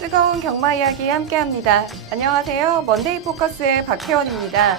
뜨거운 경마 이야기 함께합니다. 안녕하세요. 먼데이 포커스의 박혜원입니다.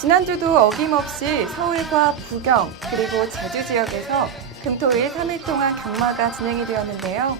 지난주도 어김없이 서울과 부경 그리고 제주 지역에서 금토일 3일 동안 경마가 진행이 되었는데요.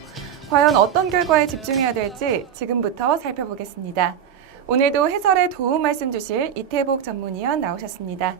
과연 어떤 결과에 집중해야 될지 지금부터 살펴보겠습니다. 오늘도 해설에 도움 말씀 주실 이태복 전문위원 나오셨습니다.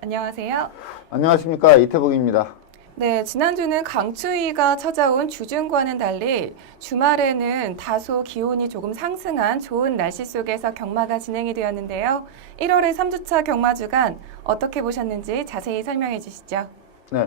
안녕하세요. 안녕하십니까, 이태복입니다. 네, 지난주는 강추위가 찾아온 주중과는 달리 주말에는 다소 기온이 조금 상승한 좋은 날씨 속에서 경마가 진행이 되었는데요. 1월의 3주차 경마 주간 어떻게 보셨는지 자세히 설명해 주시죠. 네.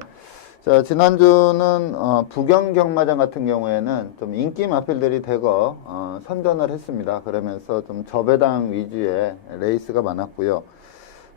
자, 지난주는 부경 경마장 같은 경우에는 좀 인기 마필들이 대거 선전을 했습니다. 그러면서 좀 저배당 위주의 레이스가 많았고요.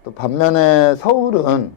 또 반면에 서울은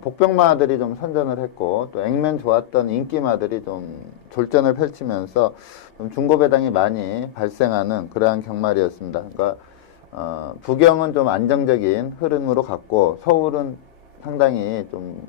복병마들이 좀 선전을 했고 또 액면 좋았던 인기마들이 좀 졸전을 펼치면서 좀 중고배당이 많이 발생하는 그러한 경말이었습니다. 그러니까 부경은 좀 안정적인 흐름으로 갔고 서울은 상당히 좀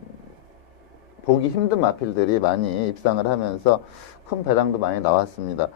보기 힘든 마필들이 많이 입상을 하면서 큰 배당도 많이 나왔습니다.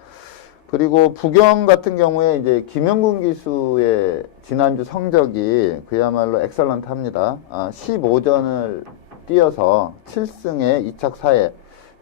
그리고 부경 같은 경우에 이제 김영군 기수의 지난주 성적이 그야말로 엑설런트합니다. 15전을 뛰어서 7승에 2착 4회,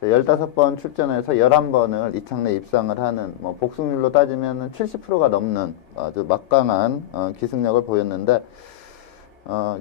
15번 출전해서 11번을 2착 내 입상을 하는 복승률로 따지면 70%가 넘는 아주 막강한 기승력을 보였는데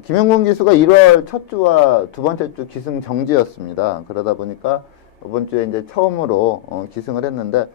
김영군 기수가 1월 첫 주와 두 번째 주 기승 정지였습니다. 그러다 보니까 이번 주에 이제 처음으로 기승을 했는데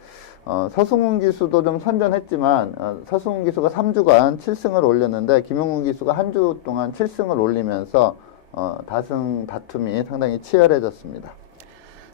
서승훈 기수도 좀 선전했지만 서승훈 기수가 3주간 7승을 올렸는데 김영훈 기수가 한 주 동안 7승을 올리면서 다승 다툼이 상당히 치열해졌습니다.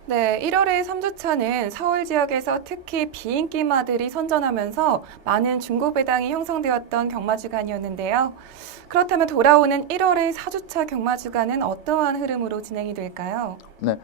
네, 1월의 3주차는 서울 지역에서 특히 비인기마들이 선전하면서 많은 중고배당이 형성되었던 경마주간이었는데요. 그렇다면 돌아오는 1월의 4주차 경마주간은 어떠한 흐름으로 진행이 될까요? 네,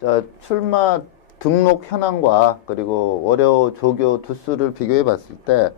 자, 출마 등록 현황과 그리고 월요 조교 두수를 비교해 봤을 때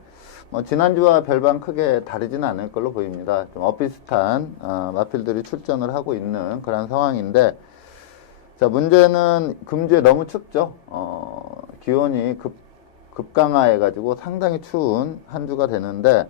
지난주와 별반 크게 다르지는 않을 걸로 보입니다. 좀 엇비슷한 마필들이 출전을 하고 있는 그런 상황인데 자, 문제는 금주에 너무 춥죠. 기온이 급강하해가지고 상당히 추운 한 주가 되는데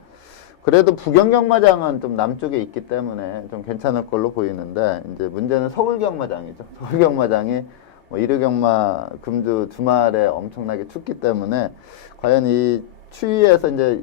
그래도 부경 경마장은 좀 남쪽에 있기 때문에 좀 괜찮을 걸로 보이는데 이제 문제는 서울 경마장이죠. 서울 경마장이 일요 경마 금주 주말에 엄청나게 춥기 때문에 과연 이 추위에서 이제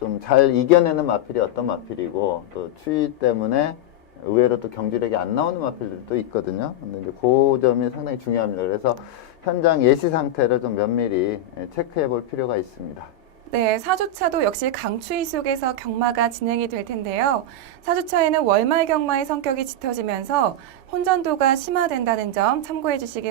좀 잘 이겨내는 마필이 어떤 마필이고 또 추위 때문에 의외로 또 경지력이 안 나오는 마필들도 있거든요. 근데 이제 그 점이 상당히 중요합니다. 그래서 현장 예시 상태를 좀 면밀히 체크해 볼 필요가 있습니다. 네, 4주차도 역시 강추위 속에서 경마가 진행이 될 텐데요. 4주차에는 월말 경마의 성격이 짙어지면서 혼전도가 심화된다는 점 참고해 주시기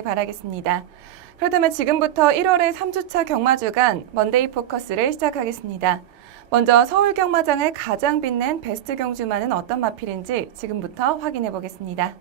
바라겠습니다. 그렇다면 지금부터 1월의 3주차 경마 주간 먼데이 포커스를 시작하겠습니다. 먼저 서울 경마장을 가장 빛낸 베스트 경주마는 어떤 마필인지 지금부터 확인해 보겠습니다.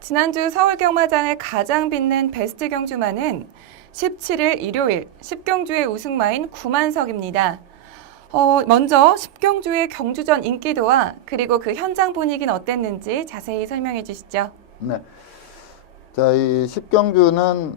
지난주 서울 경마장을 가장 빛낸 베스트 경주마는 17일 일요일 10경주의 우승마인 구만석입니다. 먼저 10경주의 경주전 인기도와 그리고 그 현장 분위기는 어땠는지 자세히 설명해 주시죠. 네. 자, 이 10경주는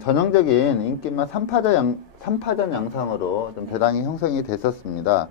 전형적인 인기만 3파전 양상으로 좀 배당이 형성이 됐었습니다.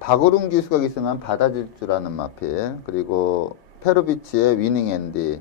박오름 기수가 기승한 바다질주라는 마필, 그리고 페로비치의 위닝앤디,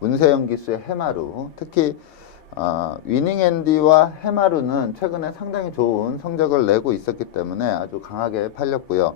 문세영 기수의 해마루, 특히 위닝앤디와 해마루는 최근에 상당히 좋은 성적을 내고 있었기 때문에 아주 강하게 팔렸고요.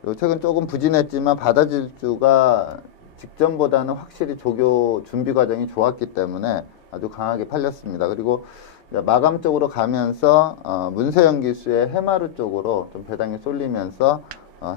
그리고 최근 조금 부진했지만 바다질주가 직전보다는 확실히 조교 준비 과정이 좋았기 때문에 아주 강하게 팔렸습니다. 그리고 마감 쪽으로 가면서 문세영 기수의 해마루 쪽으로 좀 배당이 쏠리면서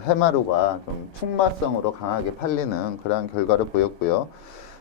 해마루가 좀 충마성으로 강하게 팔리는 그러한 결과를 보였고요.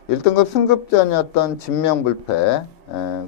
1등급 승급전이었던 진명불패,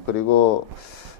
그리고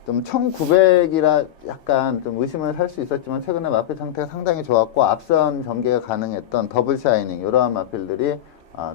좀 1900이라 약간 좀 의심을 살 수 있었지만 최근에 마필 상태가 상당히 좋았고 앞선 전개가 가능했던 더블 샤이닝 이러한 마필들이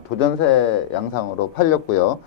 도전세 양상으로 팔렸고요.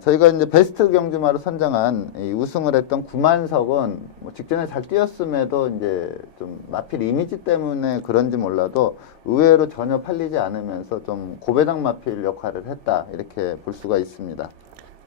저희가 이제 베스트 경주마로 선정한 이 우승을 했던 구만석은 뭐 직전에 잘 뛰었음에도 이제 좀 마필 이미지 때문에 그런지 몰라도 의외로 전혀 팔리지 않으면서 좀 고배당 마필 역할을 했다 이렇게 볼 수가 있습니다.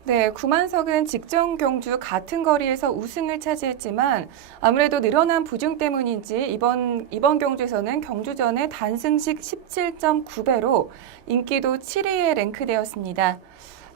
네, 구만석은 직전 경주 같은 거리에서 우승을 차지했지만 아무래도 늘어난 부중 때문인지 이번 경주에서는 경주 전에 단승식 17.9배로 인기도 7위에 랭크되었습니다.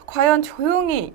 과연 조용히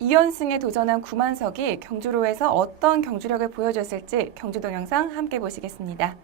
2연승에 도전한 구만석이 경주로에서 어떤 경주력을 보여줬을지 경주 동영상 함께 보시겠습니다.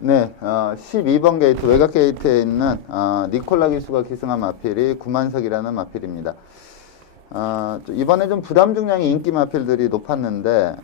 네, 12번 게이트 외곽 게이트에 있는 니콜라 기수가 기승한 마필이 구만석이라는 마필입니다. 이번에 좀 부담 중량이 인기 마필들이 높았는데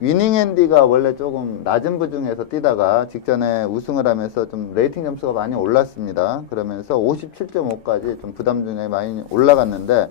위닝 앤디가 원래 조금 낮은 부중에서 뛰다가 직전에 우승을 하면서 좀 레이팅 점수가 많이 올랐습니다. 그러면서 57.5까지 좀 부담 중량이 많이 올라갔는데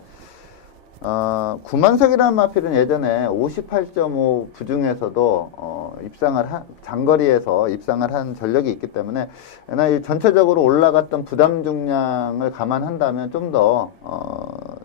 구만석이라는 마필은 예전에 58.5 부중에서도 장거리에서 입상을 한 전력이 있기 때문에 전체적으로 올라갔던 부담 중량을 감안한다면 좀 더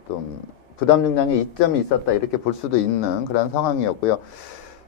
좀 부담 중량에 이점이 있었다 이렇게 볼 수도 있는 그런 상황이었고요.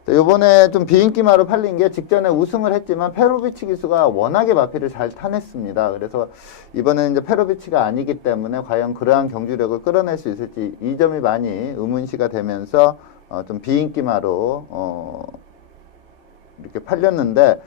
이번에 좀 비인기마로 팔린 게 직전에 우승을 했지만 페로비치 기수가 워낙에 마필을 잘 타냈습니다. 그래서 이번에는 이제 페로비치가 아니기 때문에 과연 그러한 경주력을 끌어낼 수 있을지 이 점이 많이 의문시가 되면서 좀 비인기마로 이렇게 팔렸는데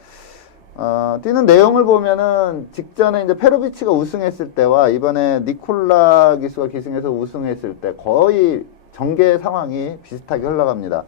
뛰는 내용을 보면은 직전에 이제 페로비치가 우승했을 때와 이번에 니콜라 기수가 기승해서 우승했을 때 거의 전개 상황이 비슷하게 흘러갑니다.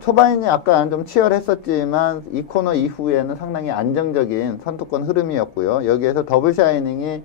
초반이 약간 좀 치열했었지만 이 코너 이후에는 상당히 안정적인 선두권 흐름이었고요. 여기에서 더블 샤이닝이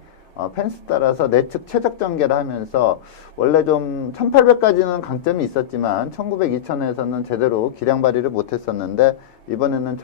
펜스 따라서 내측 최적 전개를 하면서 원래 좀 1800까지는 강점이 있었지만 1900, 2000에서는 제대로 기량 발휘를 못했었는데 이번에는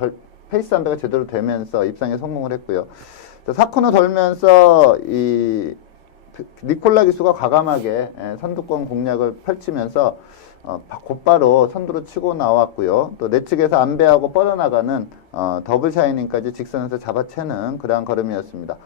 페이스 안배가 제대로 되면서 입상에 성공을 했고요. 4코너 돌면서 이 니콜라 기수가 과감하게 선두권 공략을 펼치면서 곧바로 선두로 치고 나왔고요. 또 내측에서 안배하고 뻗어나가는 더블 샤이닝까지 직선에서 잡아채는 그러한 걸음이었습니다.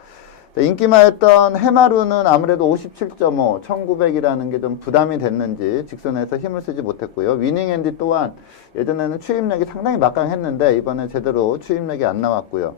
인기마였던 해마루는 아무래도 57.5, 1900이라는 게 좀 부담이 됐는지 직선에서 힘을 쓰지 못했고요. 위닝 앤디 또한 예전에는 추임력이 상당히 막강했는데 이번에 제대로 추임력이 안 나왔고요.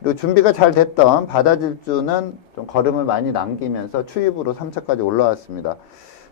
그리고 준비가 잘 됐던 바다질주는 좀 걸음을 많이 남기면서 추입으로 3차까지 올라왔습니다.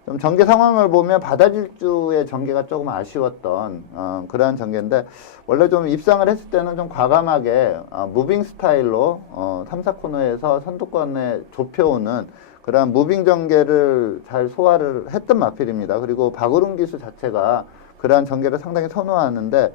좀 전개 상황을 보면 바다질주의 전개가 조금 아쉬웠던 그러한 전개인데 원래 좀 입상을 했을 때는 좀 과감하게 무빙 스타일로 3, 4코너에서 선두권에 좁혀오는 그러한 무빙 전개를 잘 소화를 했던 마필입니다. 그리고 박우름 기수 자체가 그러한 전개를 상당히 선호하는데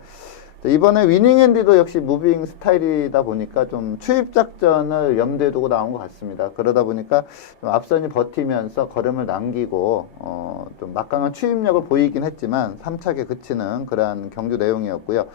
이번에 위닝 앤디도 역시 무빙 스타일이다 보니까 좀 추입 작전을 염두에 두고 나온 것 같습니다. 그러다 보니까 좀 앞선이 버티면서 걸음을 남기고 좀 막강한 추입력을 보이긴 했지만 3차게 그치는 그러한 경주 내용이었고요.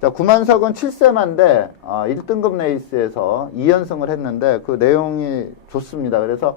자, 구만석은 7세만데 1등급 레이스에서 2연승을 했는데 그 내용이 좋습니다. 그래서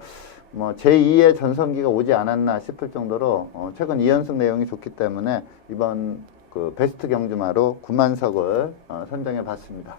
뭐 제2의 전성기가 오지 않았나 싶을 정도로 최근 2연승 내용이 좋기 때문에 이번 그 베스트 경주마로 구만석을 선정해 봤습니다.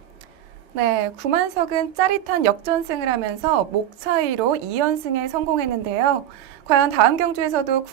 네, 구만석은 짜릿한 역전승을 하면서 목 차이로 2연승에 성공했는데요. 과연 다음 경주에서도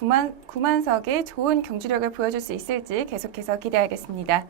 구만석이 좋은 경주력을 보여줄 수 있을지 계속해서 기대하겠습니다.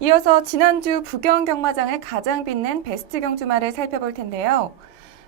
이어서 지난주 부경 경마장을 가장 빛낸 베스트 경주마를 살펴볼 텐데요.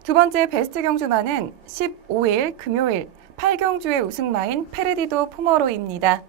두 번째 베스트 경주마는 15일 금요일 8경주의 우승마인 페르디도 포머로입니다.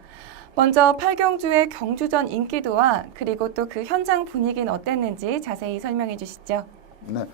먼저 8경주의 경주전 인기도와 그리고 또 그 현장 분위기는 어땠는지 자세히 설명해 주시죠. 네.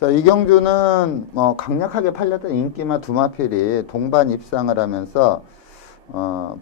자, 이 경주는 강력하게 팔렸던 인기마 두 마필이 동반 입상을 하면서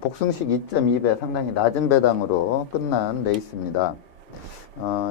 복승식 2.2배 상당히 낮은 배당으로 끝난 레이스입니다.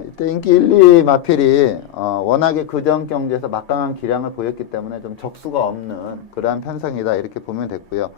이때 인기 1, 2 마필이 워낙에 그전 경주에서 막강한 기량을 보였기 때문에 좀 적수가 없는 그러한 편성이다 이렇게 보면 됐고요.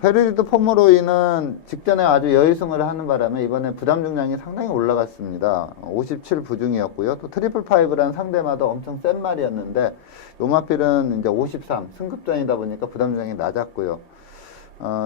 페르디도 포모로이는 직전에 아주 여유승을 하는 바람에 이번에 부담 중량이 상당히 올라갔습니다. 57 부중이었고요. 또 트리플 파이브라는 상대마도 엄청 센 말이었는데 요 마필은 이제 53 승급전이다 보니까 부담 중량이 낮았고요.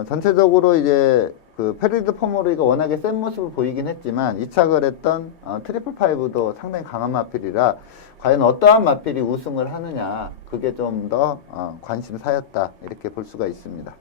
전체적으로 이제 그 페리드 포모로이가 워낙에 센 모습을 보이긴 했지만 이착을 했던 트리플 파이브도 상당히 강한 마필이라 과연 어떠한 마필이 우승을 하느냐 그게 좀 더 관심사였다 이렇게 볼 수가 있습니다.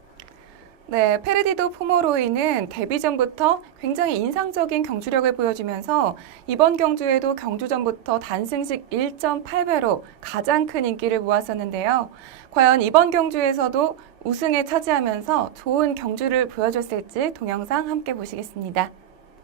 네, 페르디도 포모로이는 데뷔 전부터 굉장히 인상적인 경주력을 보여주면서 이번 경주에도 경주 전부터 단승식 1.8배로 가장 큰 인기를 모았었는데요. 과연 이번 경주에서도 우승에 차지하면서 좋은 경주를 보여줬을지 동영상 함께 보시겠습니다.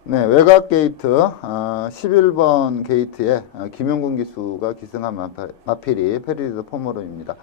네, 외곽 게이트 11번 게이트에 김용군 기수가 기승한 마필이 페르디도 포모로입니다.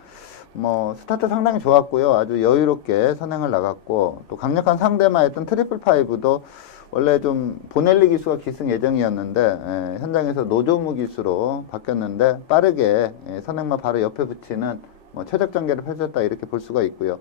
스타트 상당히 좋았고요. 아주 여유롭게 선행을 나갔고, 또 강력한 상대마였던 트리플 파이브도 원래 좀 보넬리 기수가 기승 예정이었는데, 현장에서 노조무 기수로 바뀌었는데, 빠르게 선행마 바로 옆에 붙이는 최적 전개를 펼쳤다 이렇게 볼 수가 있고요.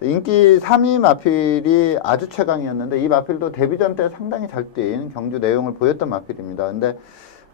인기 3위 마필이 아주 최강이었는데, 이 마필도 데뷔전 때 상당히 잘 뛴 경주 내용을 보였던 마필입니다. 근데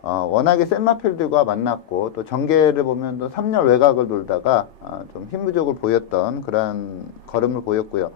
워낙에 센 마필들과 만났고 또 전개를 보면 또 3열 외곽을 돌다가 좀 힘부족을 보였던 그런 걸음을 보였고요.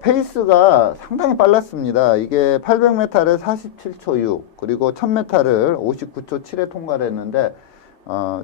페이스가 상당히 빨랐습니다. 이게 800m를 47초 6 그리고 1000m를 59초 7에 통과를 했는데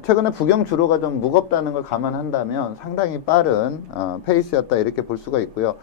최근에 부경 주로가 좀 무겁다는 걸 감안한다면 상당히 빠른 페이스였다 이렇게 볼 수가 있고요.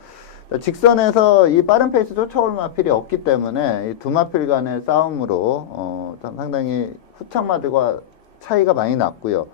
직선에서 이 빠른 페이스 쫓아올 마필이 없기 때문에 이 두 마필 간의 싸움으로 상당히 후착마들과 차이가 많이 났고요.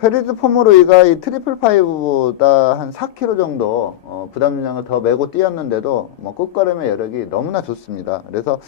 페리드 포모로이가 이 트리플 파이브보다 한 4km 정도 부담 중량을 더 메고 뛰었는데도 끝걸음의 여력이 너무나 좋습니다. 그래서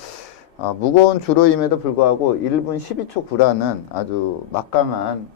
무거운 주로임에도 불구하고 1분 12초 9라는 아주 막강한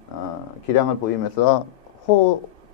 기량을 보이면서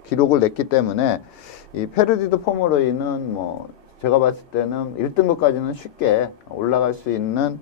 기록을 냈기 때문에 이 페르디도 포모로이는 제가 봤을 때는 1등급까지는 쉽게 올라갈 수 있는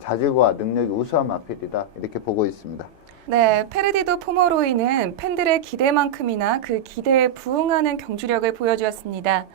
자질과 능력이 우수한 마필이다 이렇게 보고 있습니다. 네, 페르디도 포모로이는 팬들의 기대만큼이나 그 기대에 부응하는 경주력을 보여주었습니다.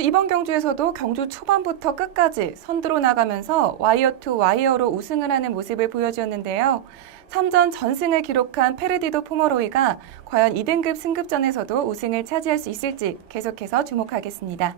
이번 경주에서도 경주 초반부터 끝까지 선두로 나가면서 와이어 투 와이어로 우승을 하는 모습을 보여주었는데요. 3전 전승을 기록한 페르디도 포모로이가 과연 2등급 승급전에서도 우승을 차지할 수 있을지 계속해서 주목하겠습니다.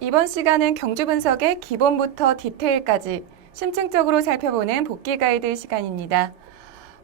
이번 시간은 경주 분석의 기본부터 디테일까지 심층적으로 살펴보는 복귀 가이드 시간입니다.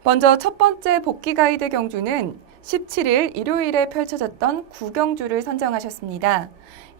먼저 첫 번째 복귀 가이드 경주는 17일 일요일에 펼쳐졌던 구경주를 선정하셨습니다.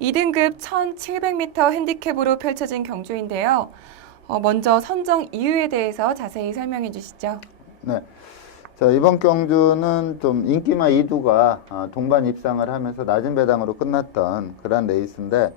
2등급 1700m 핸디캡으로 펼쳐진 경주인데요. 먼저 선정 이유에 대해서 자세히 설명해 주시죠. 네. 자, 이번 경주는 좀 인기마 2두가 동반 입상을 하면서 낮은 배당으로 끝났던 그런 레이스인데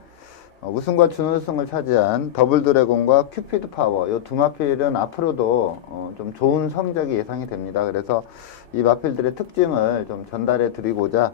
우승과 준우승을 차지한 더블 드래곤과 큐피드 파워 이 두 마필은 앞으로도 좀 좋은 성적이 예상이 됩니다. 그래서 이 마필들의 특징을 좀 전달해 드리고자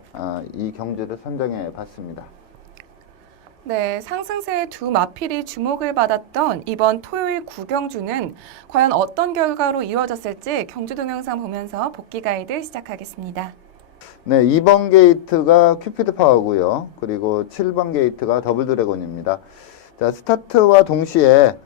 이 경주를 선정해 봤습니다. 네, 상승세의 두 마필이 주목을 받았던 이번 토요일 구경주는 과연 어떤 결과로 이루어졌을지 경주 동영상 보면서 복귀 가이드 시작하겠습니다. 네, 2번 게이트가 큐피드 파워고요. 그리고 7번 게이트가 더블 드래곤입니다. 자, 스타트와 동시에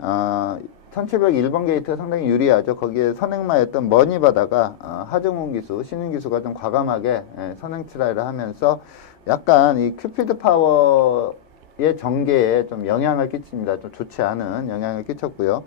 1701번 게이트가 상당히 유리하죠. 거기에 선행마였던 머니바다가 하정훈 기수, 신윤 기수가 좀 과감하게 선행 트라이를 하면서 약간 이 큐피드 파워의 전개에 좀 영향을 끼칩니다. 좀 좋지 않은 영향을 끼쳤고요.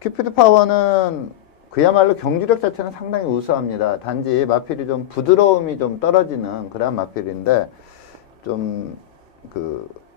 큐피드 파워는 그야말로 경주력 자체는 상당히 우수합니다. 단지 마필이 좀 부드러움이 좀 떨어지는 그런 마필인데 좀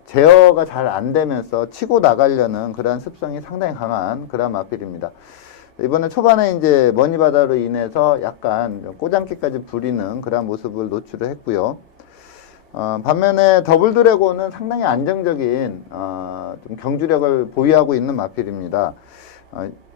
제어가 잘 안 되면서 치고 나가려는 그런 습성이 상당히 강한 그런 마필입니다. 이번에 초반에 이제 머니바다로 인해서 약간 꼬장기까지 부리는 그런 모습을 노출을 했고요. 반면에 더블 드래곤은 상당히 안정적인 좀 경주력을 보유하고 있는 마필입니다.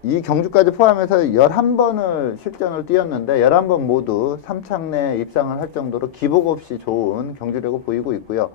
이 경주까지 포함해서 11번을 실전을 뛰었는데 11번 모두 3창 내 입상을 할 정도로 기복 없이 좋은 경주력을 보이고 있고요.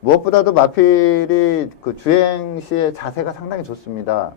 무엇보다도 마필이 주행 시의 자세가 상당히 좋습니다.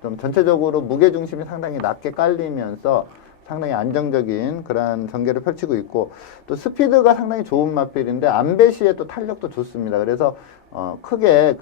좀 전체적으로 무게중심이 상당히 낮게 깔리면서 상당히 안정적인 그런 전개를 펼치고 있고 또 스피드가 상당히 좋은 마필인데 안배 시에 또 탄력도 좋습니다. 그래서 크게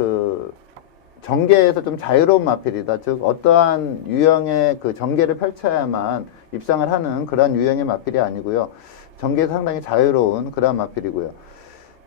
전개에서 좀 자유로운 마필이다. 즉 어떠한 유형의 그 전개를 펼쳐야만 입상을 하는 그러한 유형의 마필이 아니고요. 전개에서 상당히 자유로운 그러한 마필이고요.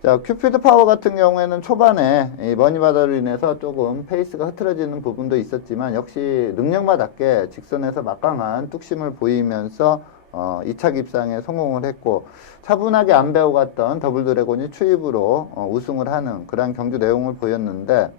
자, 큐피드 파워 같은 경우에는 초반에 이 머니바다로 인해서 조금 페이스가 흐트러지는 부분도 있었지만 역시 능력마답게 직선에서 막강한 뚝심을 보이면서 2차 입상에 성공을 했고 차분하게 안 배워갔던 더블 드래곤이 추입으로 우승을 하는 그런 경주 내용을 보였는데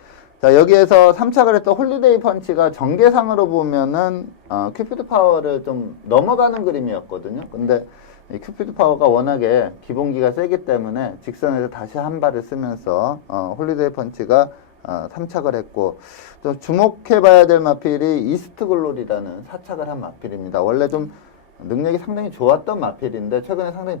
자, 여기에서 3착을 했던 홀리데이 펀치가 전개상으로 보면은 큐피드 파워를 좀 넘어가는 그림이었거든요. 근데 이 큐피드 파워가 워낙에 기본기가 세기 때문에 직선에서 다시 한 발을 쓰면서 홀리데이 펀치가 3착을 했고 또 주목해봐야 될 마필이 이스트 글로리라는 4착을 한 마필입니다. 원래 좀 능력이 상당히 좋았던 마필인데 최근에 상당히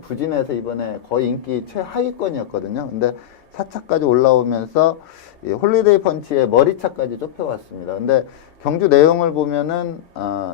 부진해서 이번에 거의 인기 최하위권이었거든요. 근데 4차까지 올라오면서 이 홀리데이 펀치의 머리차까지 좁혀왔습니다. 근데 경주 내용을 보면은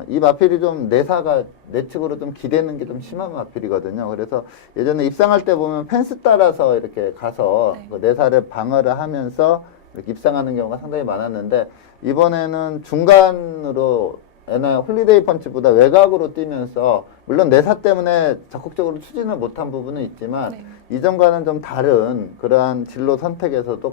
이 마필이 좀 내사가 내측으로 좀 기대는 게 좀 심한 마필이거든요. 그래서 예전에 입상할 때 보면 펜스 따라서 이렇게 가서 네. 그 내사를 방어를 하면서 이렇게 입상하는 경우가 상당히 많았는데 이번에는 중간으로 옛날 홀리데이 펀치보다 외곽으로 뛰면서 물론 내사 때문에 적극적으로 추진을 못한 부분은 있지만 네. 이전과는 좀 다른 그러한 진로 선택에서도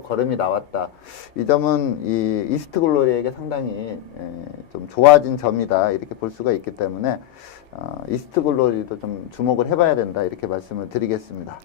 걸음이 나왔다. 이 점은 이 이스트 글로리에게 상당히 좀 좋아진 점이다. 이렇게 볼 수가 있기 때문에 이스트 글로리도 좀 주목을 해봐야 된다. 이렇게 말씀을 드리겠습니다.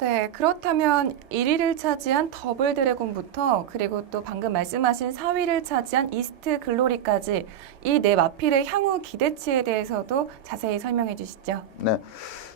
네, 그렇다면 1위를 차지한 더블 드래곤부터 그리고 또 방금 말씀하신 4위를 차지한 이스트 글로리까지 이 네 마필의 향후 기대치에 대해서도 자세히 설명해 주시죠. 네.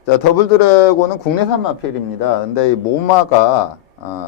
자, 더블 드래곤은 국내산 마필입니다. 근데 이 모마가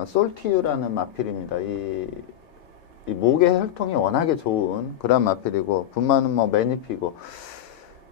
솔티유라는 마필입니다. 이 목의 혈통이 워낙에 좋은 그런 마필이고 분만은 뭐 매니피고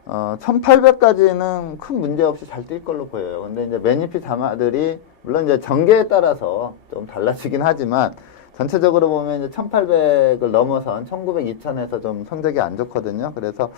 1800까지는 큰 문제 없이 잘 뛸 걸로 보여요. 근데 이제 매니피 자마들이 물론 이제 전개에 따라서 좀 달라지긴 하지만 전체적으로 보면 이제 1800을 넘어선 1900, 2000에서 좀 성적이 안 좋거든요. 그래서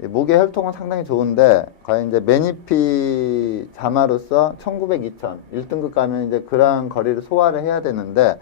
목의 혈통은 상당히 좋은데 과연 이제 매니피 자마로서 1900, 2000 1등급 가면 이제 그러한 거리를 소화를 해야 되는데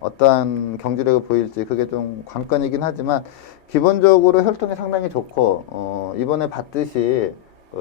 어떠한 경주력을 보일지 그게 좀 관건이긴 하지만 기본적으로 혈통이 상당히 좋고 이번에 봤듯이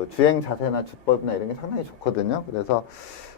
주행 자세나 주법이나 이런 게 상당히 좋거든요. 그래서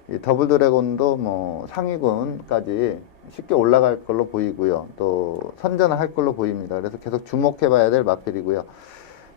이 더블 드래곤도 뭐 상위군까지 쉽게 올라갈 걸로 보이고요. 또 선전을 할 걸로 보입니다. 그래서 계속 주목해봐야 될 마필이고요.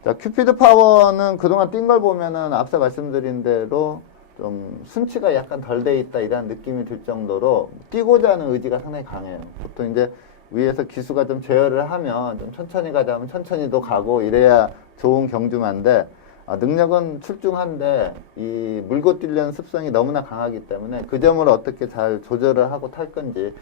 자, 큐피드 파워는 그동안 뛴 걸 보면은 앞서 말씀드린 대로 좀 순치가 약간 덜 돼 있다 이런 느낌이 들 정도로 뛰고자 하는 의지가 상당히 강해요. 보통 이제 위에서 기수가 좀 제어를 하면 좀 천천히 가자 하면 천천히도 가고 이래야 좋은 경주마인데 능력은 출중한데 이 물고 뛰려는 습성이 너무나 강하기 때문에 그 점을 어떻게 잘 조절을 하고 탈 건지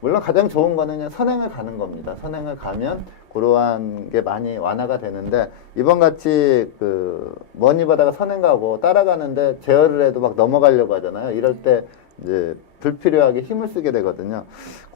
물론 가장 좋은 거는 그냥 선행을 가는 겁니다. 선행을 가면 그러한 게 많이 완화가 되는데 이번 같이 그 머니바다가 선행 가고 따라가는데 제어를 해도 막 넘어가려고 하잖아요. 이럴 때 이제 불필요하게 힘을 쓰게 되거든요.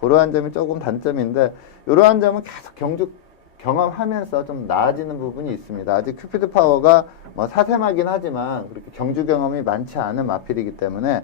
그러한 점이 조금 단점인데 이러한 점은 계속 경주 경험하면서 좀 나아지는 부분이 있습니다. 아직 큐피드 파워가 뭐 사세마긴 하지만 그렇게 경주 경험이 많지 않은 마필이기 때문에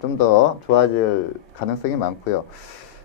좀 더 좋아질 가능성이 많고요.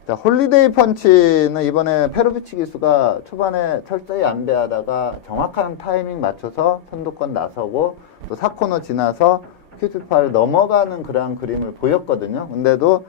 자, 홀리데이 펀치는 이번에 페로비치 기수가 초반에 철저히 안배하다가 정확한 타이밍 맞춰서 선두권 나서고 또 4코너 지나서 큐피드 파워를 넘어가는 그러한 그림을 보였거든요. 근데도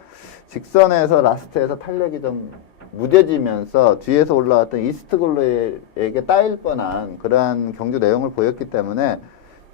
직선에서 라스트에서 탄력이 좀 무뎌지면서 뒤에서 올라왔던 이스트 글로리에게 따일 뻔한 그러한 경주 내용을 보였기 때문에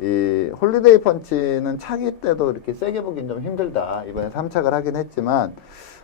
이 홀리데이 펀치는 차기 때도 이렇게 세게 보긴 좀 힘들다. 이번에 3착을 하긴 했지만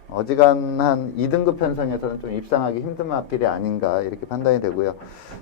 어지간한 2등급 편성에서는 좀 입상하기 힘든 마필이 아닌가 이렇게 판단이 되고요.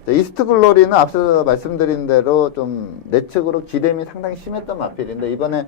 이스트 글로리는 앞서 말씀드린 대로 좀 내측으로 기댐이 상당히 심했던 마필인데 이번에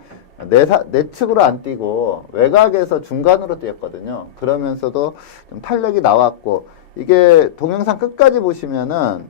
내측으로 안 뛰고 외곽에서 중간으로 뛰었거든요. 그러면서도 좀 탄력이 나왔고 이게 동영상 끝까지 보시면은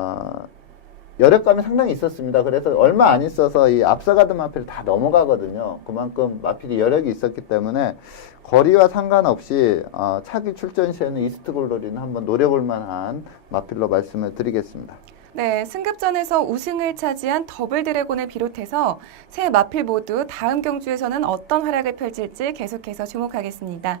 여력감이 상당히 있었습니다. 그래서 얼마 안 있어서 이 앞서가던 마필 다 넘어가거든요. 그만큼 마필이 여력이 있었기 때문에 거리와 상관없이 차기 출전 시에는 이스트 글로리는 한번 노려볼 만한 마필로 말씀을 드리겠습니다. 네, 승급전에서 우승을 차지한 더블 드래곤을 비롯해서 세 마필 모두 다음 경주에서는 어떤 활약을 펼칠지 계속해서 주목하겠습니다.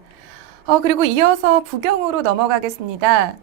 그리고 이어서 부경으로 넘어가겠습니다.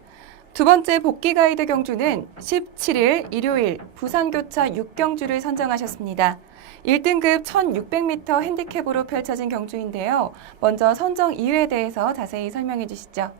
두 번째 복귀 가이드 경주는 17일 일요일 부산교차 6경주를 선정하셨습니다. 1등급 1600m 핸디캡으로 펼쳐진 경주인데요. 먼저 선정 이유에 대해서 자세히 설명해 주시죠.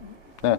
네.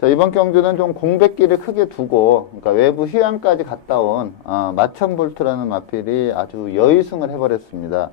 자, 이번 경주는 좀 공백기를 크게 두고, 그러니까 외부 휴양까지 갔다 온 마천볼트라는 마필이 아주 여의승을 해버렸습니다.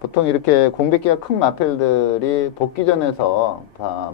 보통 이렇게 공백기가 큰 마필들이 복귀전에서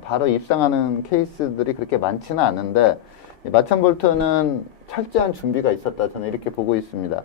바로 입상하는 케이스들이 그렇게 많지는 않은데, 마천볼트는 철저한 준비가 있었다, 저는 이렇게 보고 있습니다.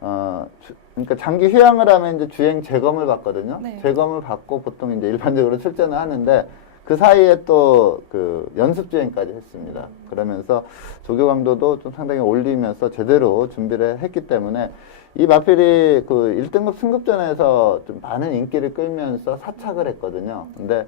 그러니까 장기 휴양을 하면 이제 주행 재검을 받거든요. 네. 재검을 받고 보통 이제 일반적으로 출전을 하는데, 그 사이에 또 그 연습 주행까지 했습니다. 그러면서 조교 강도도 좀 상당히 올리면서 제대로 준비를 했기 때문에 이 마필이 그 1등급 승급전에서 좀 많은 인기를 끌면서 사착을 했거든요. 근데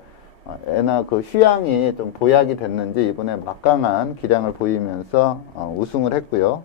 애나 그 휴양이 좀 보약이 됐는지 이번에 막강한 기량을 보이면서 우승을 했고요.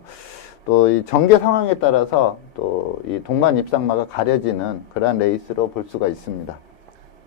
또 이 전개 상황에 따라서 또 이 동반 입상마가 가려지는 그러한 레이스로 볼 수가 있습니다.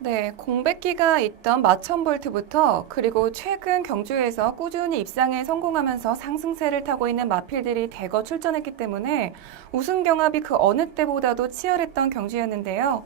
네, 공백기가 있던 마천볼트부터 그리고 최근 경주에서 꾸준히 입상에 성공하면서 상승세를 타고 있는 마필들이 대거 출전했기 때문에 우승 경합이 그 어느 때보다도 치열했던 경주였는데요.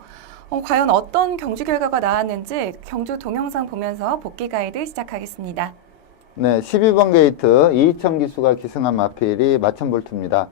과연 어떤 경주 결과가 나왔는지 경주 동영상 보면서 복귀 가이드 시작하겠습니다. 네, 12번 게이트 이희천 기수가 기승한 마필이 마천볼트입니다.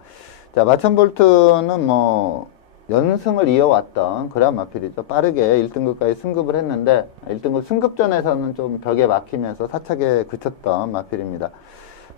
자, 마천볼트는 뭐 연승을 이어왔던 그런 마필이죠. 빠르게 1등급까지 승급을 했는데 1등급 승급전에서는 좀 벽에 막히면서 사착에 그쳤던 마필입니다.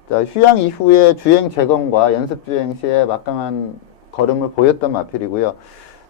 자, 휴양 이후에 주행 재검과 연습 주행 시에 막강한 걸음을 보였던 마필이고요.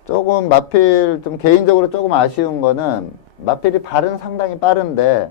조금 마필 좀 개인적으로 조금 아쉬운 거는 마필이 발은 상당히 빠른데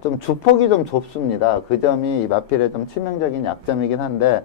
좀 주폭이 좀 좁습니다. 그 점이 이 마필의 좀 치명적인 약점이긴 한데,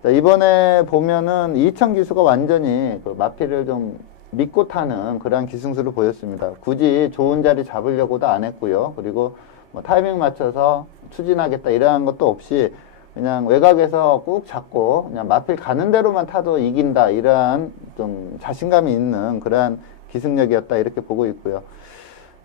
자, 이번에 보면은 이천 기수가 완전히 그 마필을 좀 믿고 타는 그런 기승수를 보였습니다. 굳이 좋은 자리 잡으려고도 안 했고요. 그리고 뭐 타이밍 맞춰서 추진하겠다 이러한 것도 없이 그냥 외곽에서 꾹 잡고 그냥 마필 가는 대로만 타도 이긴다 이러한 좀 자신감이 있는 그러한 기승력이었다 이렇게 보고 있고요.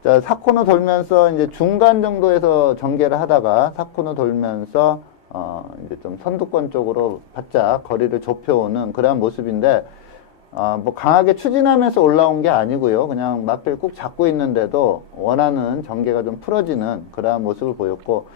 자, 4코너 돌면서 이제 중간 정도에서 전개를 하다가 4코너 돌면서 이제 좀 선두권 쪽으로 바짝 거리를 좁혀오는 그러한 모습인데, 뭐 강하게 추진하면서 올라온 게 아니고요. 그냥 마필 꾹 잡고 있는데도 원하는 전개가 좀 풀어지는 그러한 모습을 보였고,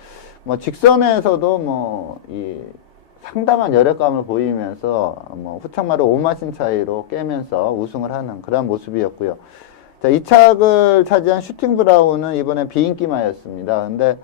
뭐 직선에서도 뭐 이 상당한 열애감을 보이면서 뭐 후착마를 5마신 차이로 깨면서 우승을 하는 그러한 모습이었고요. 자, 2착을 차지한 슈팅 브라운은 이번에 비인기마였습니다. 근데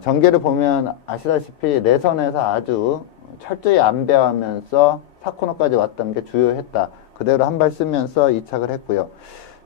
전개를 보면 아시다시피 내선에서 아주 철저히 안배하면서 4코너까지 왔던 게 주요했다. 그대로 한 발 쓰면서 2착을 했고요.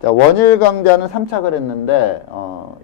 자, 원일 강자는 3착을 했는데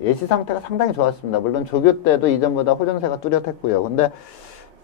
예시 상태가 상당히 좋았습니다. 물론 조교 때도 이전보다 호전세가 뚜렷했고요. 근데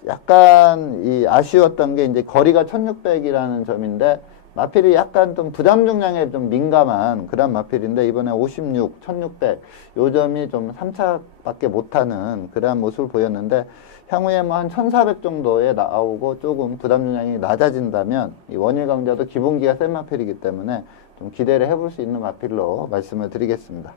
약간 이 아쉬웠던 게 이제 거리가 1600이라는 점인데 마필이 약간 좀 부담 중량에 좀 민감한 그런 마필인데 이번에 56, 1600 요 점이 좀 3차밖에 못하는 그런 모습을 보였는데 향후에 뭐 한 1400 정도에 나오고 조금 부담 중량이 낮아진다면 이 원일 강자도 기본기가 센 마필이기 때문에 좀 기대를 해볼 수 있는 마필로 말씀을 드리겠습니다.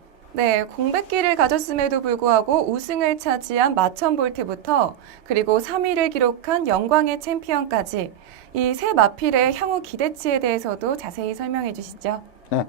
네, 공백기를 가졌음에도 불구하고 우승을 차지한 마천볼트부터 그리고 3위를 기록한 영광의 챔피언까지 이 세 마필의 향후 기대치에 대해서도 자세히 설명해 주시죠. 네.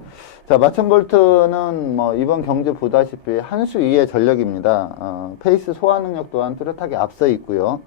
자, 마천볼트는 뭐 이번 경주 보다시피 한 수 위의 전력입니다. 페이스 소화 능력 또한 뚜렷하게 앞서 있고요.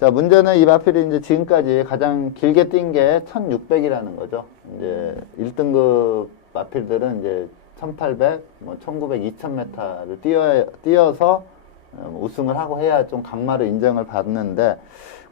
자, 문제는 이 마필이 이제 지금까지 가장 길게 뛴 게 1600이라는 거죠. 이제 1등급 마필들은 이제 1800, 뭐 1900, 2000m를 뛰어서 우승을 하고 해야 좀 강마를 인정을 받는데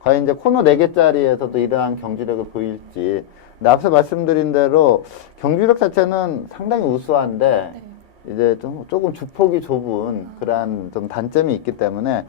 과연 이제 코너 4개짜리에서도 이러한 경주력을 보일지. 근데 앞서 말씀드린 대로 경주력 자체는 상당히 우수한데 이제 좀 조금 주폭이 좁은 그러한 좀 단점이 있기 때문에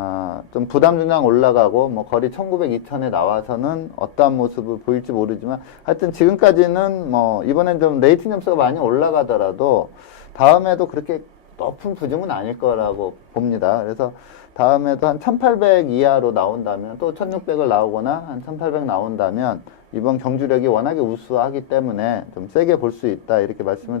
좀 부담 중량 올라가고 뭐 거리 1900, 2000에 나와서는 어떠한 모습을 보일지 모르지만 하여튼 지금까지는 뭐 이번엔 좀 레이팅 점수가 많이 올라가더라도 다음에도 그렇게 높은 부중은 아닐 거라고 봅니다. 그래서 다음에도 한 1800 이하로 나온다면 또 1600을 나오거나 한 1800 나온다면 이번 경주력이 워낙에 우수하기 때문에 좀 세게 볼 수 있다 이렇게 말씀을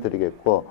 드리겠고,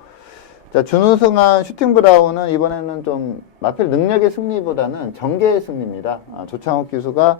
자, 준우승한 슈팅 브라운은 이번에는 좀 마필 능력의 승리보다는 전개의 승리입니다. 조창욱 기수가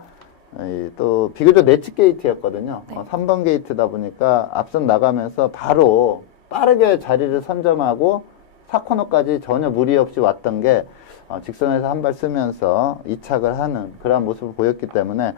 또 비교적 네츠 게이트였거든요. 네. 3번 게이트다 보니까 앞선 나가면서 바로 빠르게 자리를 선점하고 4코너까지 전혀 무리 없이 왔던 게 직선에서 한 발 쓰면서 이착을 하는 그런 모습을 보였기 때문에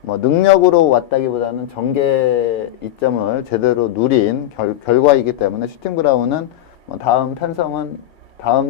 뭐 능력으로 왔다기보다는 전개 이점을 제대로 누린 결과이기 때문에 슈팅 브라운은 뭐 다음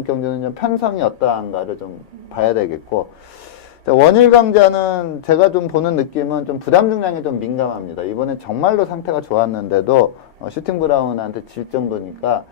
경기는 좀 편성이 어떠한가를 좀 봐야 되겠고, 원일 강자는 제가 좀 보는 느낌은 좀 부담 중량이 좀 민감합니다. 이번에 정말로 상태가 좋았는데도 슈팅 브라운한테 질 정도니까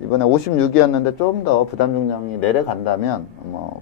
이번에 56이었는데 좀 더 부담 중량이 내려간다면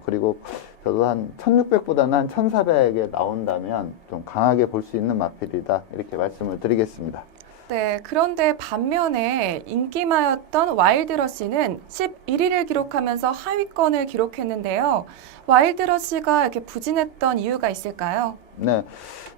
그리고 저도 한 1600보다는 한 1400에 나온다면 좀 강하게 볼 수 있는 마필이다, 이렇게 말씀을 드리겠습니다. 네, 그런데 반면에 인기마였던 와일드러시는 11위를 기록하면서 하위권을 기록했는데요. 와일드러시가 이렇게 부진했던 이유가 있을까요? 네.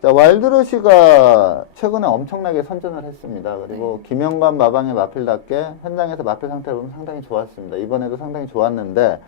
자, 와일드러시가 최근에 엄청나게 선전을 했습니다. 그리고 김영관 마방의 마필답게 현장에서 마필 상태를 보면 상당히 좋았습니다. 이번에도 상당히 좋았는데,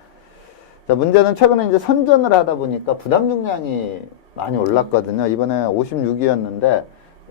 자, 문제는 최근에 이제 선전을 하다 보니까 부담 중량이 많이 올랐거든요. 이번에 56이었는데,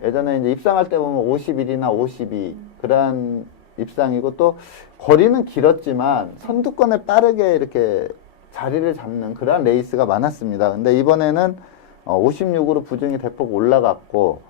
예전에 이제 입상할 때 보면 51이나 52, 그런 입상이고, 또 거리는 길었지만 선두권에 빠르게 이렇게 자리를 잡는 그런 레이스가 많았습니다. 근데 이번에는 56으로 부중이 대폭 올라갔고,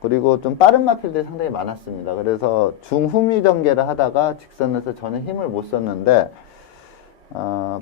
그리고 좀 빠른 마필들이 상당히 많았습니다. 그래서 중후미 전개를 하다가 직선에서 전혀 힘을 못 썼는데,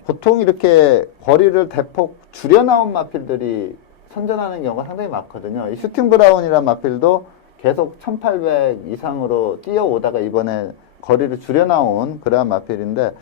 보통 이렇게 거리를 대폭 줄여 나온 마필들이 선전하는 경우가 상당히 많거든요. 이 슈팅 브라운이란 마필도 계속 1800 이상으로 뛰어오다가 이번에 거리를 줄여 나온 그러한 마필인데,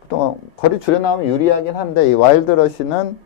보통 거리 줄여 나오면 유리하긴 한데, 이 와일드러시는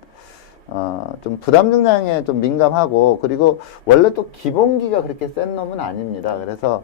좀 부담 중량에 좀 민감하고, 그리고 원래 또 기본기가 그렇게 센 놈은 아닙니다. 그래서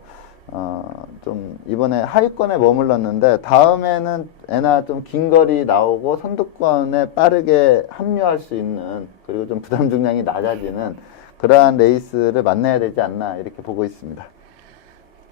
좀 이번에 하위권에 머물렀는데, 다음에는 애나 좀 긴 거리 나오고 선두권에 빠르게 합류할 수 있는, 그리고 좀 부담 중량이 낮아지는 그러한 레이스를 만나야 되지 않나, 이렇게 보고 있습니다.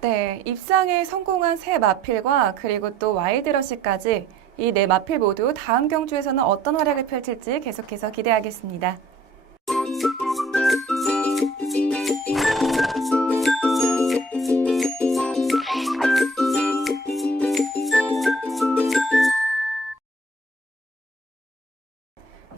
네, 입상에 성공한 세 마필과 그리고 또 와일드러시까지 이 네 마필 모두 다음 경주에서는 어떤 활약을 펼칠지 계속해서 기대하겠습니다.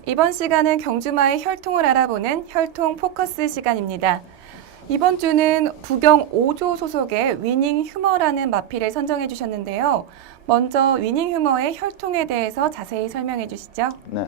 이번 시간은 경주마의 혈통을 알아보는 혈통 포커스 시간입니다. 이번 주는 부경 5조 소속의 위닝 휴머라는 마필을 선정해 주셨는데요. 먼저 위닝 휴머의 혈통에 대해서 자세히 설명해 주시죠. 네.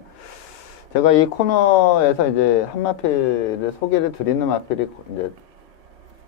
제가 이 코너에서 이제 한 마필을 소개를 드리는 마필이 이제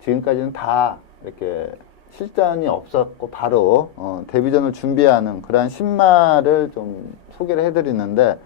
지금까지는 다 이렇게 실전이 없었고 바로 데뷔전을 준비하는 그러한 신마를 좀 소개를 해드리는데,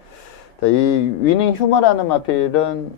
자, 이 위닝 휴머라는 마필은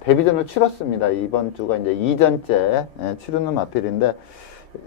데뷔전을 치렀습니다. 이번 주가 이제 2전째 치르는 마필인데,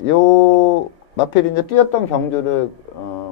요 마필이 이제 뛰었던 경주를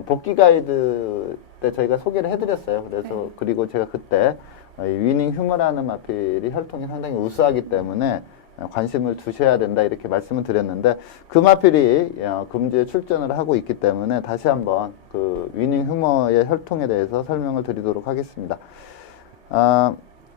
복귀 가이드 때 저희가 소개를 해드렸어요. 그래서 그리고 제가 그때 이 위닝 휴머라는 마필이 혈통이 상당히 우수하기 때문에 관심을 두셔야 된다, 이렇게 말씀을 드렸는데, 그 마필이 금주에 출전을 하고 있기 때문에 다시 한번 그 위닝 휴머의 혈통에 대해서 설명을 드리도록 하겠습니다.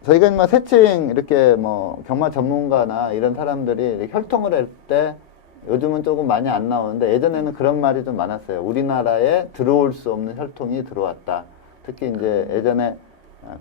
저희가 이제 세칭 이렇게 경마 전문가나 이런 사람들이 혈통을 할 때 요즘은 조금 많이 안 나오는데, 예전에는 그런 말이 좀 많았어요. 우리나라에 들어올 수 없는 혈통이 들어왔다. 특히 이제 예전에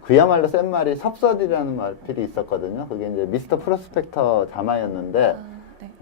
그야말로 센 말이 섭서디라는 말필이 있었거든요. 그게 이제 미스터 프로스펙터 자마였는데,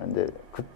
이제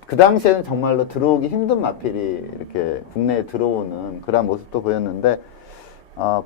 그 당시에는 정말로 들어오기 힘든 마필이 이렇게 국내에 들어오는 그런 모습도 보였는데,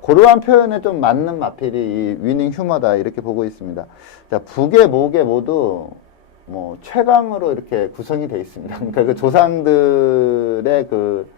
그러한 표현에 좀 맞는 마필이 이 위닝 휴머다, 이렇게 보고 있습니다. 자, 북에 목에 모두 최강으로 이렇게 구성이 되어 있습니다. 그러니까 그 조상들의 그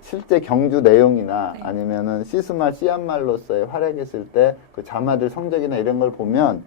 실제 경주 내용이나 아니면은 시스말, 씨앗말로서의 활약했을 때 그 자마들 성적이나 이런 걸 보면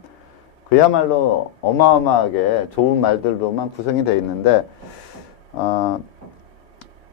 그야말로 어마어마하게 좋은 말들로만 구성이 되어 있는데,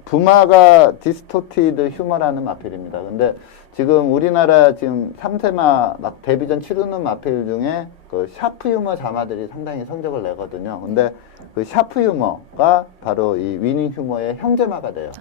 부마가 디스토티드 휴머라는 마필입니다. 근데 지금 우리나라 지금 3세마 데뷔전 치르는 마필 중에 그 샤프 유머 자마들이 상당히 성적을 내거든요. 근데 그 샤프 유머가 바로 이 위닝 휴머의 형제마가 돼요.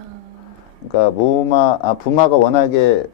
그러니까 부마가 워낙에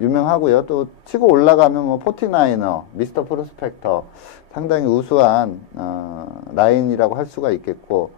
유명하고요. 또 치고 올라가면 뭐 포티나이너, 미스터 프로스펙터 상당히 우수한 라인이라고 할 수가 있겠고,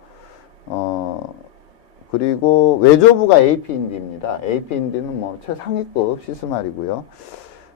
그리고 외조부가 AP-인디입니다. AP-인디는 뭐 최상위급 시스말이고요.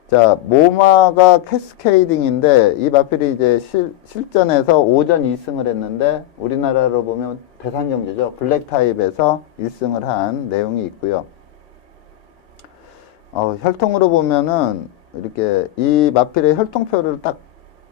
자, 모마가 캐스케이딩인데 이 마필이 이제 실전에서 오전 2승을 했는데 우리나라로 보면 대산경제죠. 블랙 타입에서 1승을 한 내용이 있고요. 혈통으로 보면은 이렇게 이 마필의 혈통표를 딱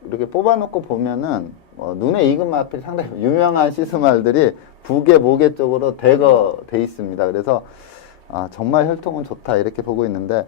이렇게 뽑아놓고 보면은 눈에 익은 마필이 상당히 유명한 시스말들이 부계, 모계 쪽으로 대거 돼 있습니다. 그래서 정말 혈통은 좋다 이렇게 보고 있는데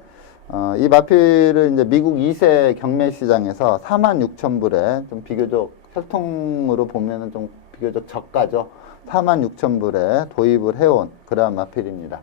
이 마필을 이제 미국 2세 경매 시장에서 46,000불에 좀 비교적 혈통으로 보면은 좀 비교적 저가죠. 46,000불에 도입을 해온 그러한 마필입니다.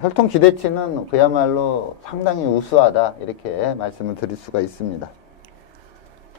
혈통 기대치는 그야말로 상당히 우수하다 이렇게 말씀을 드릴 수가 있습니다.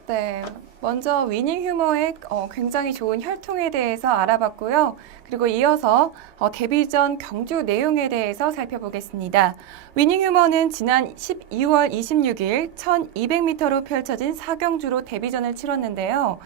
네, 먼저 위닝 휴머의 굉장히 좋은 혈통에 대해서 알아봤고요. 그리고 이어서 데뷔전 경주 내용에 대해서 살펴보겠습니다. 위닝 휴머는 지난 12월 26일 1200m로 펼쳐진 4경주로 데뷔전을 치렀는데요.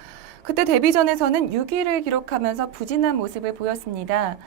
그때 데뷔전에서는 6위를 기록하면서 부진한 모습을 보였습니다.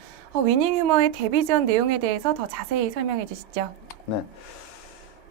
위닝 휴머의 데뷔전 내용에 대해서 더 자세히 설명해 주시죠. 네.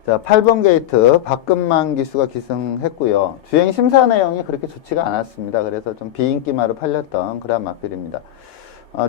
자, 8번 게이트 박금만 기수가 기승했고요. 주행 심사 내용이 그렇게 좋지가 않았습니다. 그래서 좀 비인기마로 팔렸던 그런 마필입니다.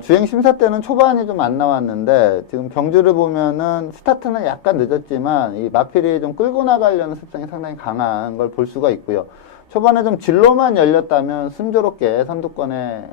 주행 심사 때는 초반이 좀 안 나왔는데 지금 경주를 보면은 스타트는 약간 늦었지만 이 마필이 좀 끌고 나가려는 습성이 상당히 강한 걸 볼 수가 있고요. 초반에 좀 진로만 열렸다면 순조롭게 선두권에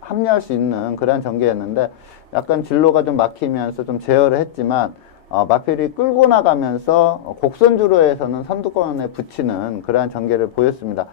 합류할 수 있는 그런 전개였는데 약간 진로가 좀 막히면서 좀 제어를 했지만 마필이 끌고 나가면서 곡선주로에서는 선두권에 붙이는 그러한 전개를 보였습니다.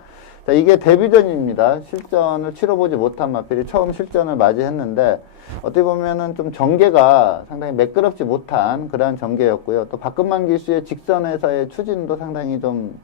자, 이게 데뷔전입니다. 실전을 치러보지 못한 마필이 처음 실전을 맞이했는데 어떻게 보면은 좀 전개가 상당히 매끄럽지 못한 그러한 전개였고요. 또 박금만 기수의 직선에서의 추진도 상당히 좀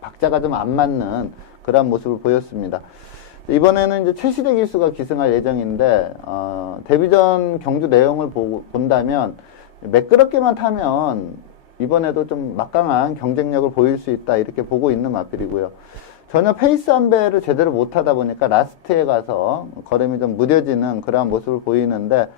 박자가 좀 안 맞는 그러한 모습을 보였습니다. 이번에는 이제 최시대 기수가 기승할 예정인데 데뷔전 경주 내용을 본다면 매끄럽게만 타면 이번에도 좀 막강한 경쟁력을 보일 수 있다 이렇게 보고 있는 마필이고요. 전혀 페이스 안배를 제대로 못하다 보니까 라스트에 가서 걸음이 좀 무뎌지는 그러한 모습을 보이는데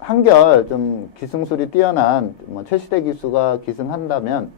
한결 좀 기승술이 뛰어난 최시대 기수가 기승한다면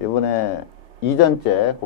이번에 2전째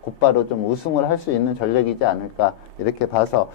곧바로 좀 우승을 할 수 있는 전력이지 않을까 이렇게 봐서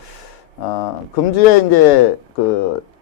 금주에 이제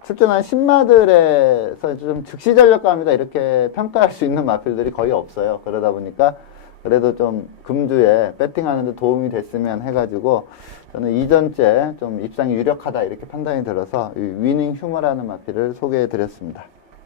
출전한 신마들에서 좀 즉시 전력감이다 이렇게 평가할 수 있는 마필들이 거의 없어요. 그러다 보니까 그래도 좀 금주에 배팅하는 데 도움이 됐으면 해가지고 저는 2전째 좀 입상이 유력하다 이렇게 판단이 들어서 이 위닝 휴머라는 마필을 소개해 드렸습니다.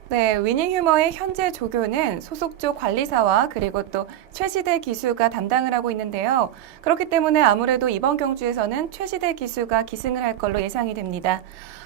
네, 위닝 휴머의 현재 조교는 소속조 관리사와 그리고 또 최시대 기수가 담당을 하고 있는데요. 그렇기 때문에 아무래도 이번 경주에서는 최시대 기수가 기승을 할 걸로 예상이 됩니다.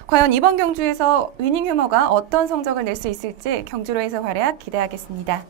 과연 이번 경주에서 위닝 휴머가 어떤 성적을 낼 수 있을지 경주로에서 활약 기대하겠습니다.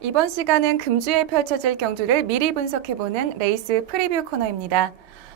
이번 시간은 금주에 펼쳐질 경주를 미리 분석해보는 레이스 프리뷰 코너입니다.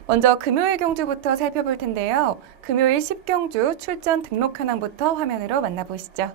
먼저 금요일 경주부터 살펴볼 텐데요. 금요일 10경주 출전 등록 현황부터 화면으로 만나보시죠.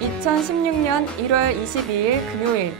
2016년 1월 22일 금요일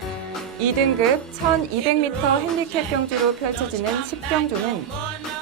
2등급 1200m 핸디캡 경주로 펼쳐지는 10경주는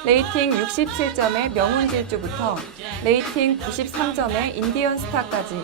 레이팅 67점의 명운질주부터 레이팅 93점의 인디언스타까지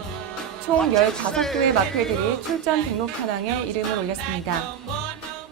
총 15개의 마필들이 출전 등록 현황에 이름을 올렸습니다.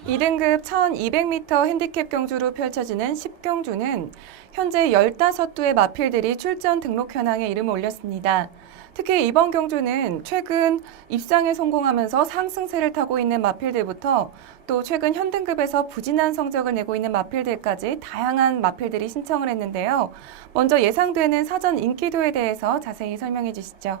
2등급 1200m 핸디캡 경주로 펼쳐지는 10경주는 현재 15두의 마필들이 출전 등록 현황에 이름을 올렸습니다. 특히 이번 경주는 최근 입상에 성공하면서 상승세를 타고 있는 마필들부터 또 최근 현등급에서 부진한 성적을 내고 있는 마필들까지 다양한 마필들이 신청을 했는데요. 먼저 예상되는 사전 인기도에 대해서 자세히 설명해 주시죠.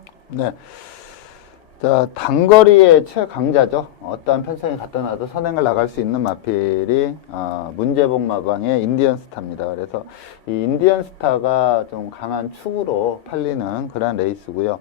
네. 자, 단거리의 최강자죠. 어떠한 편성이 갖다 놔도 선행을 나갈 수 있는 마필이 문제복 마방의 인디언스타입니다. 그래서 이 인디언스타가 좀 강한 축으로 팔리는 그런 레이스고요.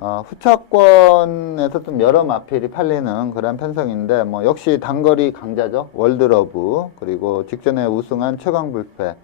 후차권에서 좀 여러 마필이 팔리는 그런 편성인데, 뭐, 역시 단거리 강자죠. 월드러브, 그리고 직전에 우승한 최강불패,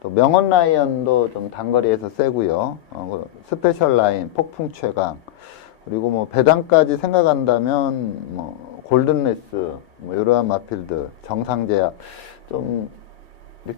또 명언 라이언도 좀 단거리에서 세고요. 스페셜 라인, 폭풍 최강, 그리고 뭐, 배당까지 생각한다면, 뭐, 골든레스, 뭐, 이러한 마필들, 정상제약, 좀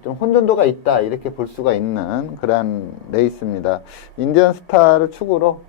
혼돈도가 있다 이렇게 볼 수가 있는 그런 레이스입니다. 인디언 스타를 축으로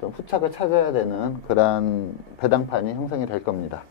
좀 후착을 찾아야 되는 그런 배당판이 형성이 될 겁니다.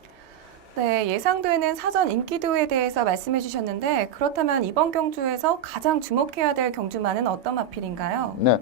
네, 예상되는 사전 인기도에 대해서 말씀해 주셨는데 그렇다면 이번 경주에서 가장 주목해야 될 경주마는 어떤 마필인가요? 네,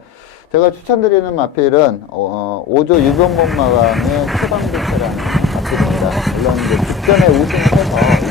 제가 추천드리는 마필은 5조 유병범마강의 최강불패라는 마필입니다. 물론 이제 직전에 우승을 해서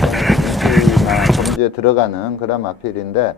경주에 들어가는 그런 마필인데,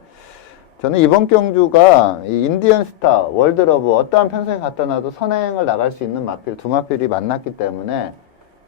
저는 이번 경주가 이 인디언 스타, 월드러브 어떠한 편성에 갖다 놔도 선행을 나갈 수 있는 마필 두 마필이 만났기 때문에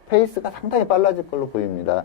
페이스가 상당히 빨라질 걸로 보입니다.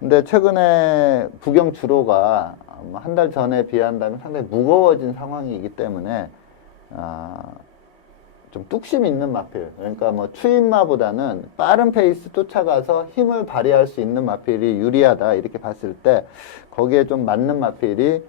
근데 최근에 부경 주로가 한 달 전에 비한다면 상당히 무거워진 상황이기 때문에 좀 뚝심 있는 마필, 그러니까 뭐 추임마보다는 빠른 페이스 쫓아가서 힘을 발휘할 수 있는 마필이 유리하다 이렇게 봤을 때 거기에 좀 맞는 마필이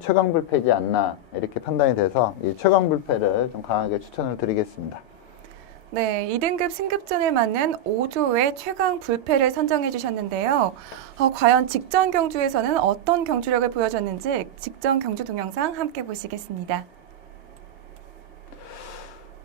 최강불패지 않나 이렇게 판단이 돼서 이 최강불패를 좀 강하게 추천을 드리겠습니다. 네, 2등급 승급전을 맞는 5조의 최강 불패를 선정해 주셨는데요. 과연 직전 경주에서는 어떤 경주력을 보여줬는지 직전 경주 동영상 함께 보시겠습니다.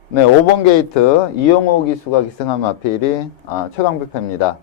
네, 5번 게이트 이용호 기수가 기승한 마필이 최강불패입니다.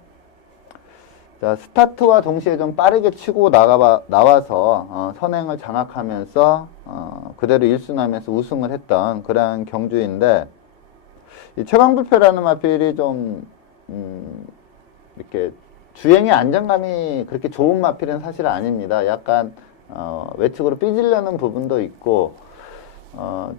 자, 스타트와 동시에 좀 빠르게 치고 나와서 선행을 장악하면서 그대로 1순하면서 우승을 했던 그런 경주인데, 이 최강불패라는 마필이 좀 이렇게 주행의 안정감이 그렇게 좋은 마필은 사실 아닙니다. 약간 외측으로 삐질려는 부분도 있고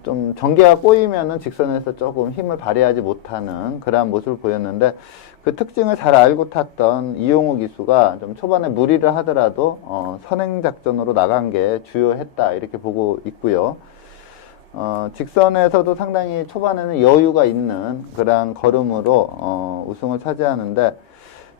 좀 전개가 꼬이면은 직선에서 조금 힘을 발휘하지 못하는 그러한 모습을 보였는데, 그 특징을 잘 알고 탔던 이용호 기수가 좀 초반에 무리를 하더라도 선행 작전으로 나간 게 주요했다 이렇게 보고 있고요. 직선에서도 상당히 초반에는 여유가 있는 그런 걸음으로 우승을 차지하는데,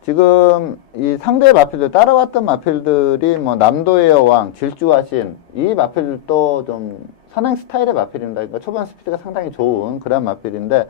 지금 이 상대 마필들 따라왔던 마필들이 뭐 남도의 여왕, 질주하신 이 마필들도 좀 선행 스타일의 마필입니다. 그러니까 초반 스피드가 상당히 좋은 그런 마필인데,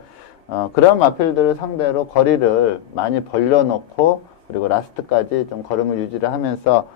그런 마필들을 상대로 거리를 많이 벌려놓고 그리고 라스트까지 좀 걸음을 유지를 하면서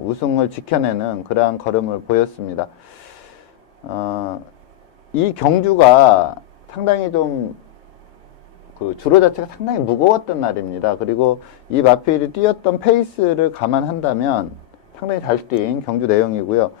우승을 지켜내는 그러한 걸음을 보였습니다. 이 경주가 상당히 좀 그 주로 자체가 상당히 무거웠던 날입니다. 그리고 이 마필이 뛰었던 페이스를 감안한다면 상당히 잘 뛴 경주 내용이고요.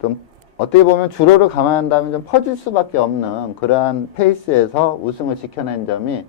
좀 어떻게 보면 주로를 감안한다면 좀 퍼질 수밖에 없는 그러한 페이스에서 우승을 지켜낸 점이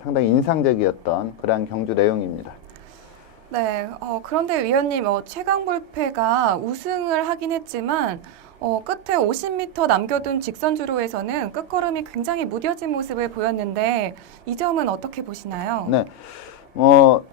상당히 인상적이었던 그러한 경주 내용입니다. 네, 그런데 위원님, 최강불패가 우승을 하긴 했지만 끝에 50m 남겨둔 직선주로에서는 끝걸음이 굉장히 무뎌진 모습을 보였는데 이 점은 어떻게 보시나요? 네.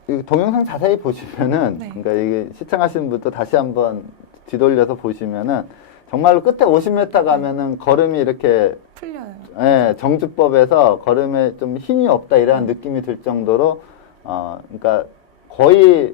이 동영상 자세히 보시면은, 네. 그러니까 이게 시청하시는 분도 다시 한번 뒤돌려서 보시면은, 정말로 끝에 50m 가면은 걸음이 이렇게, 풀려요. 예, 정주법에서 걸음에 좀 힘이 없다 이런 느낌이 들 정도로, 그러니까 거의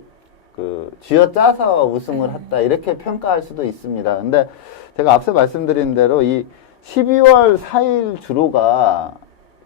쥐어짜서 우승을 했다 이렇게 평가할 수도 있습니다. 근데 제가 앞서 말씀드린 대로 이 12월 4일 주로가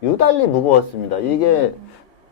유달리 무거웠습니다. 이게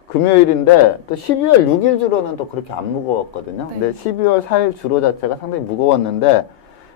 금요일인데 또 12월 6일 주로는 또 그렇게 안 무거웠거든요. 네. 근데 12월 4일 주로 자체가 상당히 무거웠는데,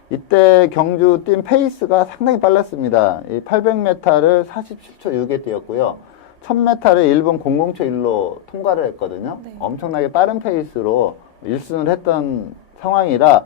이때 경주 뛴 페이스가 상당히 빨랐습니다. 이 800m를 47초 6에 뛰었고요. 1000m를 1분 00초 1로 통과를 했거든요. 네. 엄청나게 빠른 페이스로 1순을 했던 상황이라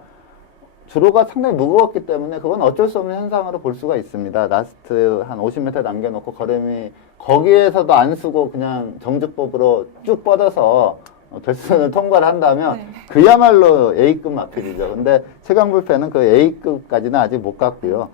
주로가 상당히 무거웠기 때문에 그건 어쩔 수 없는 현상으로 볼 수가 있습니다. 라스트 한 50m 남겨놓고 걸음이 거기에서도 안 쓰고 그냥 정주법으로 쭉 뻗어서 결선을 통과를 한다면 네. 그야말로 A급 마필이죠. 근데 최강불패는 그 A급까지는 아직 못 갔고요.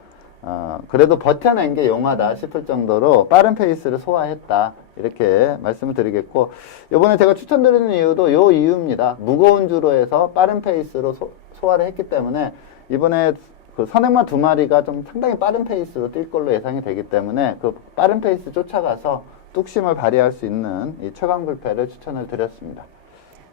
그래도 버텨낸 게 용하다 싶을 정도로 빠른 페이스를 소화했다 이렇게 말씀을 드리겠고, 이번에 제가 추천드리는 이유도 요 이유입니다. 무거운 주로에서 빠른 페이스로 소화를 했기 때문에 이번에 그 선행마 두 마리가 좀 상당히 빠른 페이스로 뛸 걸로 예상이 되기 때문에 그 빠른 페이스 쫓아가서 뚝심을 발휘할 수 있는 이 최강불패를 추천을 드렸습니다.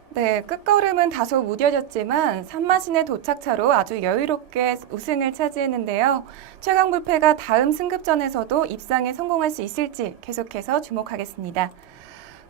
네, 끝걸음은 다소 무뎌졌지만 산마신의 도착차로 아주 여유롭게 우승을 차지했는데요. 최강불패가 다음 승급전에서도 입상에 성공할 수 있을지 계속해서 주목하겠습니다.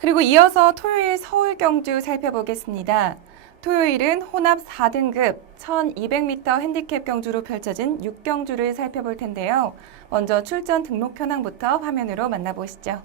그리고 이어서 토요일 서울 경주 살펴보겠습니다. 토요일은 혼합 4등급 1200m 핸디캡 경주로 펼쳐진 6경주를 살펴볼 텐데요. 먼저 출전 등록 현황부터 화면으로 만나보시죠.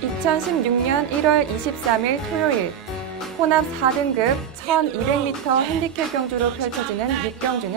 2016년 1월 23일 토요일 혼합 4등급 1200m 핸디캡 경주로 펼쳐지는 6경주는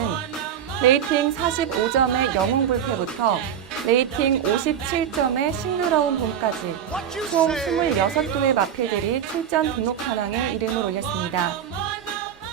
레이팅 45점의 영웅불패부터 레이팅 57점의 싱그러운 봄까지 총 26도의 마필들이 출전 등록 현황에 이름을 올렸습니다.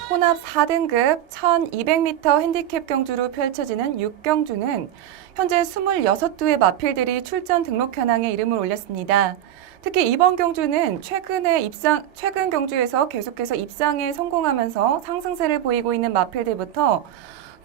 혼합 4등급 1200m 핸디캡 경주로 펼쳐지는 6경주는 현재 26도의 마필들이 출전 등록 현황에 이름을 올렸습니다. 특히 이번 경주는 최근 경주에서 계속해서 입상에 성공하면서 상승세를 보이고 있는 마필들부터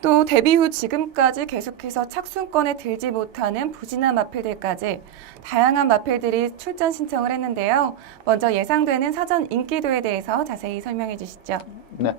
또 데뷔 후 지금까지 계속해서 착순권에 들지 못하는 부진한 마필들까지 다양한 마필들이 출전 신청을 했는데요. 먼저 예상되는 사전 인기도에 대해서 자세히 설명해 주시죠. 네.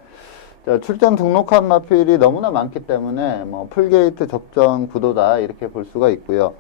자, 출전 등록한 마필이 너무나 많기 때문에 풀게이트 접전 구도다 이렇게 볼 수가 있고요.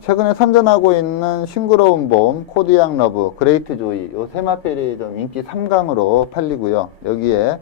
최근에 선전하고 있는 싱그러운 봄, 코디앙 러브, 그레이트 조이 이 세 마필이 좀 인기 3강으로 팔리고요. 여기에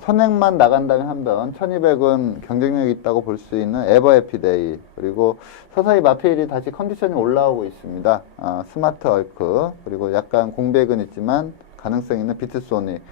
선행만 나간다면 한번 1200은 경쟁력이 있다고 볼 수 있는 에버 해피데이, 그리고 서서히 마필이 다시 컨디션이 올라오고 있습니다. 스마트 얼크, 그리고 약간 공백은 있지만 가능성 있는 비트소닉,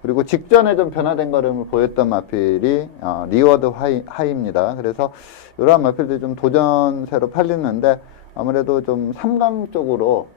그리고 직전에 좀 변화된 걸음을 보였던 마필이 리워드 하이입니다. 그래서 이러한 마필들이 좀 도전세로 팔리는데 아무래도 좀 3강 쪽으로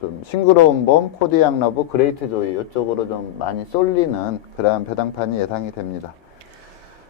좀 싱그러운 봄, 코디앙 러브, 그레이트 조이 이쪽으로 좀 많이 쏠리는 그러한 배당판이 예상이 됩니다.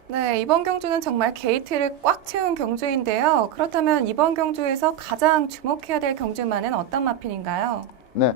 네, 이번 경주는 정말 게이트를 꽉 채운 경주인데요. 그렇다면 이번 경주에서 가장 주목해야 될 경주만은 어떤 마필인가요? 네,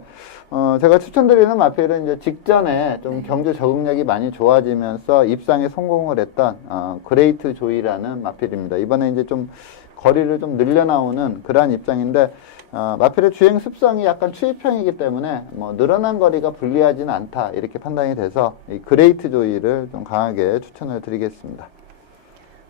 제가 추천드리는 마필은 이제 직전에 좀 경주 적응력이 많이 좋아지면서 입상에 성공을 했던 그레이트 조이라는 마필입니다. 이번에 이제 좀 거리를 좀 늘려 나오는 그러한 입장인데 마필의 주행 습성이 약간 추입형이기 때문에 늘어난 거리가 불리하지는 않다 이렇게 판단이 돼서 이 그레이트 조이를 좀 강하게 추천을 드리겠습니다.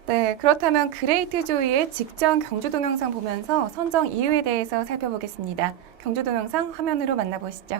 네, 그렇다면 그레이트 조이의 직전 경주 동영상 보면서 선정 이유에 대해서 살펴보겠습니다. 경주 동영상 화면으로 만나보시죠.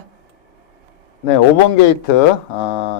네, 5번 게이트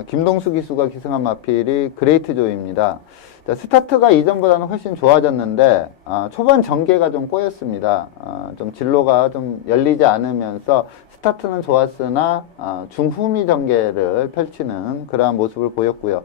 김동수 기수가 기승한 마필이 그레이트 조이입니다. 자, 스타트가 이전보다는 훨씬 좋아졌는데 초반 전개가 좀 꼬였습니다. 좀 진로가 좀 열리지 않으면서 스타트는 좋았으나 중후미 전개를 펼치는 그러한 모습을 보였고요.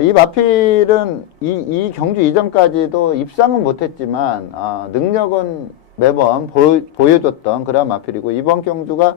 이 마필은 이 경주 이전까지도 입상은 못했지만 능력은 매번 보여줬던 그런 마필이고 이번 경주가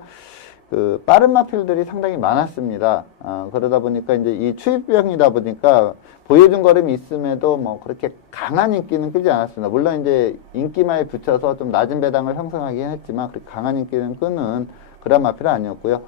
그 빠른 마필들이 상당히 많았습니다. 그러다 보니까 이제 이 추입병이다 보니까 보여준 걸음이 있음에도 그렇게 강한 인기는 끌지 않았습니다. 물론 이제 인기만에 붙여서 좀 낮은 배당을 형성하긴 했지만 그렇게 강한 인기는 끄는 그런 마필은 아니었고요.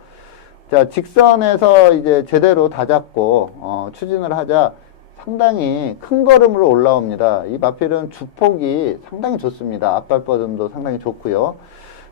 자, 직선에서 이제 제대로 다잡고 추진을 하자 상당히 큰 걸음으로 올라옵니다. 이 마필은 주폭이 상당히 좋습니다. 앞발뻗음도 상당히 좋고요.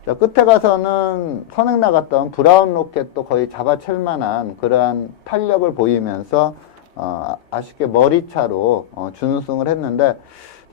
자, 끝에 가서는 선행 나갔던 브라운 로켓도 거의 잡아챌 만한 그러한 탄력을 보이면서 아쉽게 머리차로 준우승을 했는데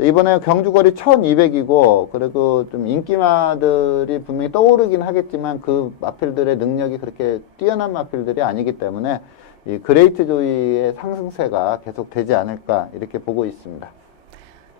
이번에 경주거리 1200이고 그리고 좀 인기마들이 분명히 떠오르긴 하겠지만 그 마필들의 능력이 그렇게 뛰어난 마필들이 아니기 때문에 이 그레이트 조이의 상승세가 계속 되지 않을까 이렇게 보고 있습니다.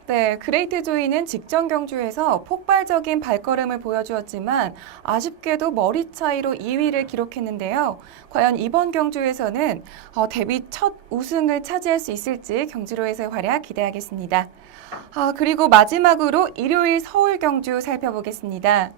네, 그레이트 조이는 직전 경주에서 폭발적인 발걸음을 보여주었지만 아쉽게도 머리 차이로 2위를 기록했는데요. 과연 이번 경주에서는 데뷔 첫 우승을 차지할 수 있을지 경주로에서의 활약 기대하겠습니다. 그리고 마지막으로 일요일 서울 경주 살펴보겠습니다.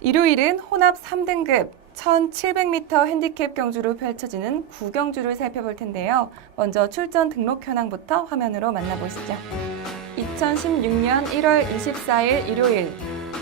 일요일은 혼합 3등급 1700m 핸디캡 경주로 펼쳐지는 9경주를 살펴볼 텐데요. 먼저 출전 등록 현황부터 화면으로 만나보시죠. 2016년 1월 24일 일요일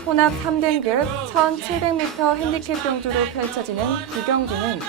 혼합 3등급 1700m 핸디캡 경주로 펼쳐지는 9경주는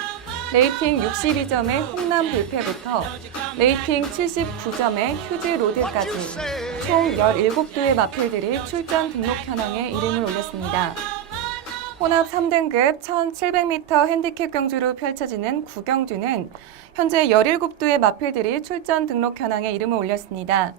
레이팅 62점의 홈런 불패부터 레이팅 79점의 휴즈 로드까지 총 17두의 마필들이 출전 등록 현황에 이름을 올렸습니다. 혼합 3등급 1700m 핸디캡 경주로 펼쳐지는 9경주는 현재 17두의 마필들이 출전 등록 현황에 이름을 올렸습니다.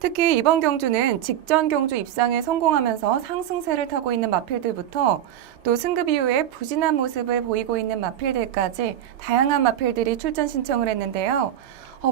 특히 이번 경주는 직전 경주 입상에 성공하면서 상승세를 타고 있는 마필들부터 또 승급 이후에 부진한 모습을 보이고 있는 마필들까지 다양한 마필들이 출전 신청을 했는데요.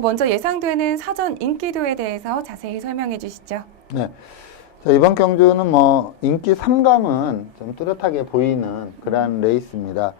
먼저 예상되는 사전 인기도에 대해서 자세히 설명해 주시죠. 네. 자, 이번 경주는 뭐 인기 3강은 좀 뚜렷하게 보이는 그런 레이스입니다.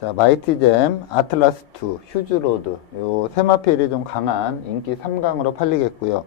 자, 마이티잼, 아틀라스2, 휴즈로드 요 세 마필이 좀 강한 인기 3강으로 팔리겠고요.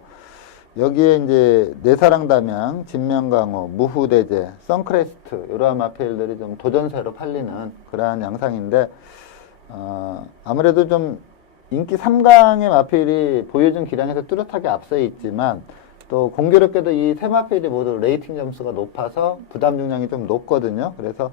여기에 이제 내사랑담양, 진명강호, 무후대제, 선크레스트 이러한 마필들이 좀 도전세로 팔리는 그러한 양상인데 아무래도 좀 인기 3강의 마필이 보여준 기량에서 뚜렷하게 앞서 있지만 또 공교롭게도 이 세 마필이 모두 레이팅 점수가 높아서 부담 중량이 좀 높거든요. 그래서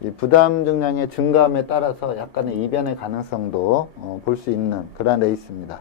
이 부담 중량의 증감에 따라서 약간의 이변의 가능성도 볼 수 있는 그런 레이스입니다.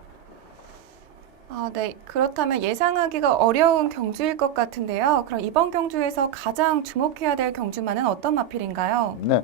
네. 그렇다면 예상하기가 어려운 경주일 것 같은데요. 그럼 이번 경주에서 가장 주목해야 될 경주만은 어떤 마필인가요? 네.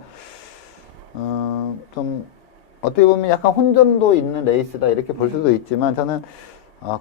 좀 어떻게 보면 약간 혼전도 있는 레이스다 이렇게 볼 수도 있지만 저는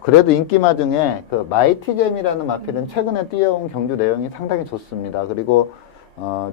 그래도 인기마 중에 그 마이티잼이라는 마필은 최근에 뛰어온 경주 내용이 상당히 좋습니다. 그리고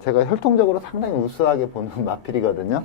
제가 혈통적으로 상당히 우수하게 보는 마필이거든요.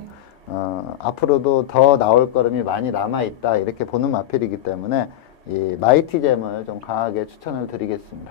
앞으로도 더 나올 걸음이 많이 남아있다 이렇게 보는 마필이기 때문에 이 마이티잼을 좀 강하게 추천을 드리겠습니다.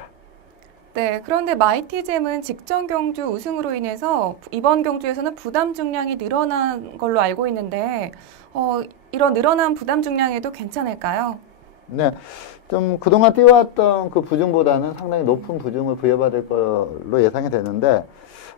네, 그런데 마이티잼은 직전 경주 우승으로 인해서 이번 경주에서는 부담 중량이 늘어난 걸로 알고 있는데 이런 늘어난 부담 중량에도 괜찮을까요? 네, 좀 그동안 뛰어왔던 그 부중보다는 상당히 높은 부중을 부여받을 걸로 예상이 되는데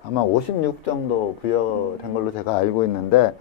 아마 56 정도 부여된 걸로 제가 알고 있는데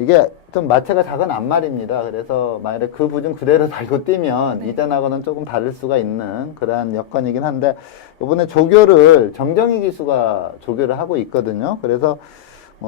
이게 좀 마체가 작은 암말입니다. 그래서 만약에 그 부중 그대로 달고 뛰면 이전하고는 조금 다를 수가 있는 그러한 여건이긴 한데 이번에 조교를 정정희 기수가 조교를 하고 있거든요. 그래서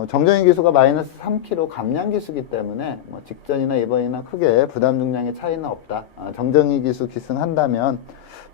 정정희 기수가 마이너스 3kg 감량 기수기 때문에 직전이나 이번이나 크게 부담 중량의 차이는 없다. 정정희 기수 기승한다면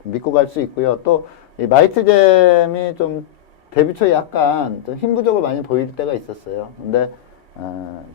믿고 갈 수 있고요. 또 이 마이트잼이 좀 데뷔 초에 약간 좀 힘 부족을 많이 보일 때가 있었어요. 근데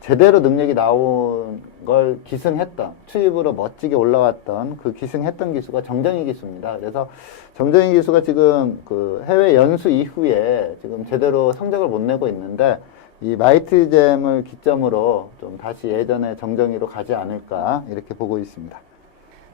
제대로 능력이 나온 걸 기승했던, 투입으로 멋지게 올라왔던 그 기승했던 기수가 정정희 기수입니다. 그래서 정정희 기수가 지금 그 해외 연수 이후에 지금 제대로 성적을 못 내고 있는데 이 마이티잼을 기점으로 좀 다시 예전의 정정희로 가지 않을까 이렇게 보고 있습니다.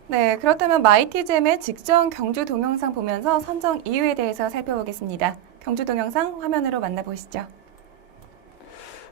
네, 그렇다면 마이티잼의 직전 경주 동영상 보면서 선정 이유에 대해서 살펴보겠습니다. 경주 동영상 화면으로 만나보시죠.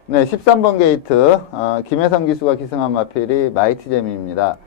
네, 13번 게이트 김혜성 기수가 기승한 마필이 마이티잼입니다.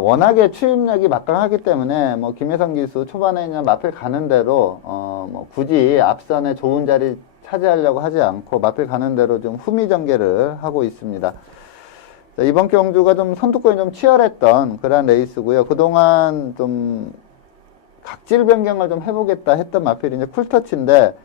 워낙에 추임력이 막강하기 때문에 김혜성 기수 초반에 그냥 마필 가는 대로 굳이 앞선에 좋은 자리 차지하려고 하지 않고 마필 가는 대로 좀 후미전개를 하고 있습니다. 자, 이번 경주가 좀 선두권이 좀 치열했던 그런 레이스고요. 그동안 좀 각질 변경을 좀 해보겠다 했던 마필이 이제 쿨터치인데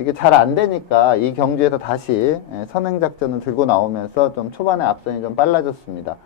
이게 잘 안 되니까 이 경주에서 다시 선행 작전을 들고 나오면서 좀 초반에 앞선이 좀 빨라졌습니다.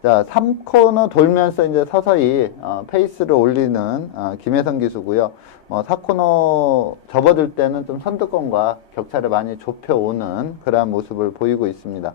자, 3코너 돌면서 이제 서서히 페이스를 올리는 김혜성 기수고요. 4코너 접어들 때는 좀 선두권과 격차를 많이 좁혀오는 그러한 모습을 보이고 있습니다.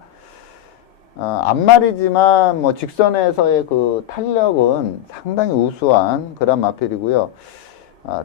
앞말이지만 직선에서의 그 탄력은 상당히 우수한 그런 마필이고요.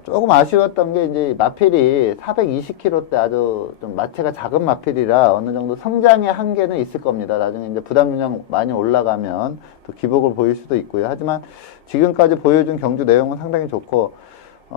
조금 아쉬웠던 게 이제 마필이 420kg 아주 좀 마체가 작은 마필이라 어느 정도 성장의 한계는 있을 겁니다. 나중에 이제 부담 중량 많이 올라가면 또 기복을 보일 수도 있고요. 하지만 지금까지 보여준 경주 내용은 상당히 좋고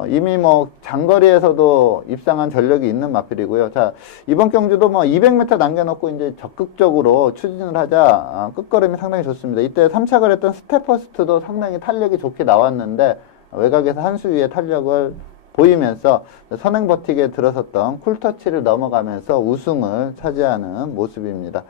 이미 장거리에서도 입상한 전력이 있는 마필이고요. 자, 이번 경주도 200m 남겨놓고 이제 적극적으로 추진을 하자 끝걸음이 상당히 좋습니다. 이때 3착을 했던 스테퍼스트도 상당히 탄력이 좋게 나왔는데 외곽에서 한 수 위에 탄력을 보이면서 선행 버티기에 들어섰던 쿨터치를 넘어가면서 우승을 차지하는 모습입니다.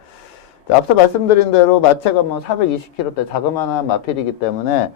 자, 앞서 말씀드린 대로 마체가 420kg대 자그마한 마필이기 때문에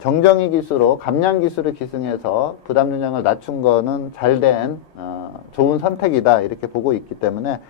정정희 기수로 감량 기수를 기승해서 부담 중량을 낮춘 거는 잘된 좋은 선택이다 이렇게 보고 있기 때문에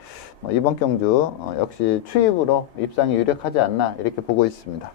이번 경주 역시 추입으로 입상이 유력하지 않나 이렇게 보고 있습니다.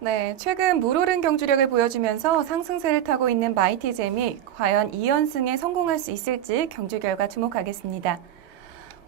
네, 최근 물오른 경주력을 보여주면서 상승세를 타고 있는 마이티잼이 과연 2연승에 성공할 수 있을지 경주 결과 주목하겠습니다.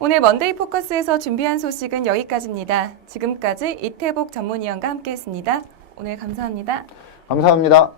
오늘 먼데이 포커스에서 준비한 소식은 여기까지입니다. 지금까지 이태복 전문위원과 함께했습니다. 오늘 감사합니다. 감사합니다.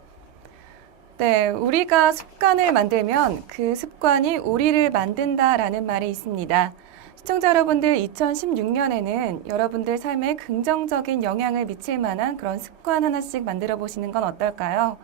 네, 우리가 습관을 만들면 그 습관이 우리를 만든다라는 말이 있습니다. 시청자 여러분들, 2016년에는 여러분들 삶에 긍정적인 영향을 미칠 만한 그런 습관 하나씩 만들어 보시는 건 어떨까요?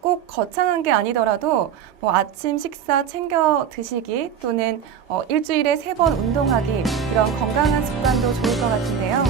꼭 거창한 게 아니더라도 아침 식사 챙겨 드시기 또는 일주일에 3번 운동하기, 이런 건강한 습관도 좋을 것 같은데요.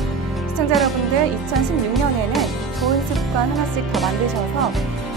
시청자 여러분들, 2016년에는 좋은 습관 하나씩 더 만드셔서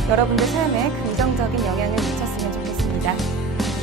여러분들 삶에 긍정적인 영향을 미쳤으면 좋겠습니다.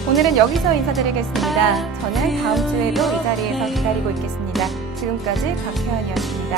오늘은 여기서 인사드리겠습니다. 저는 다음 주에도 이 자리에서 기다리고 있겠습니다. 지금까지 박혜원이었습니다.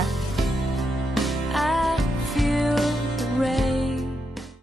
I feel the rain.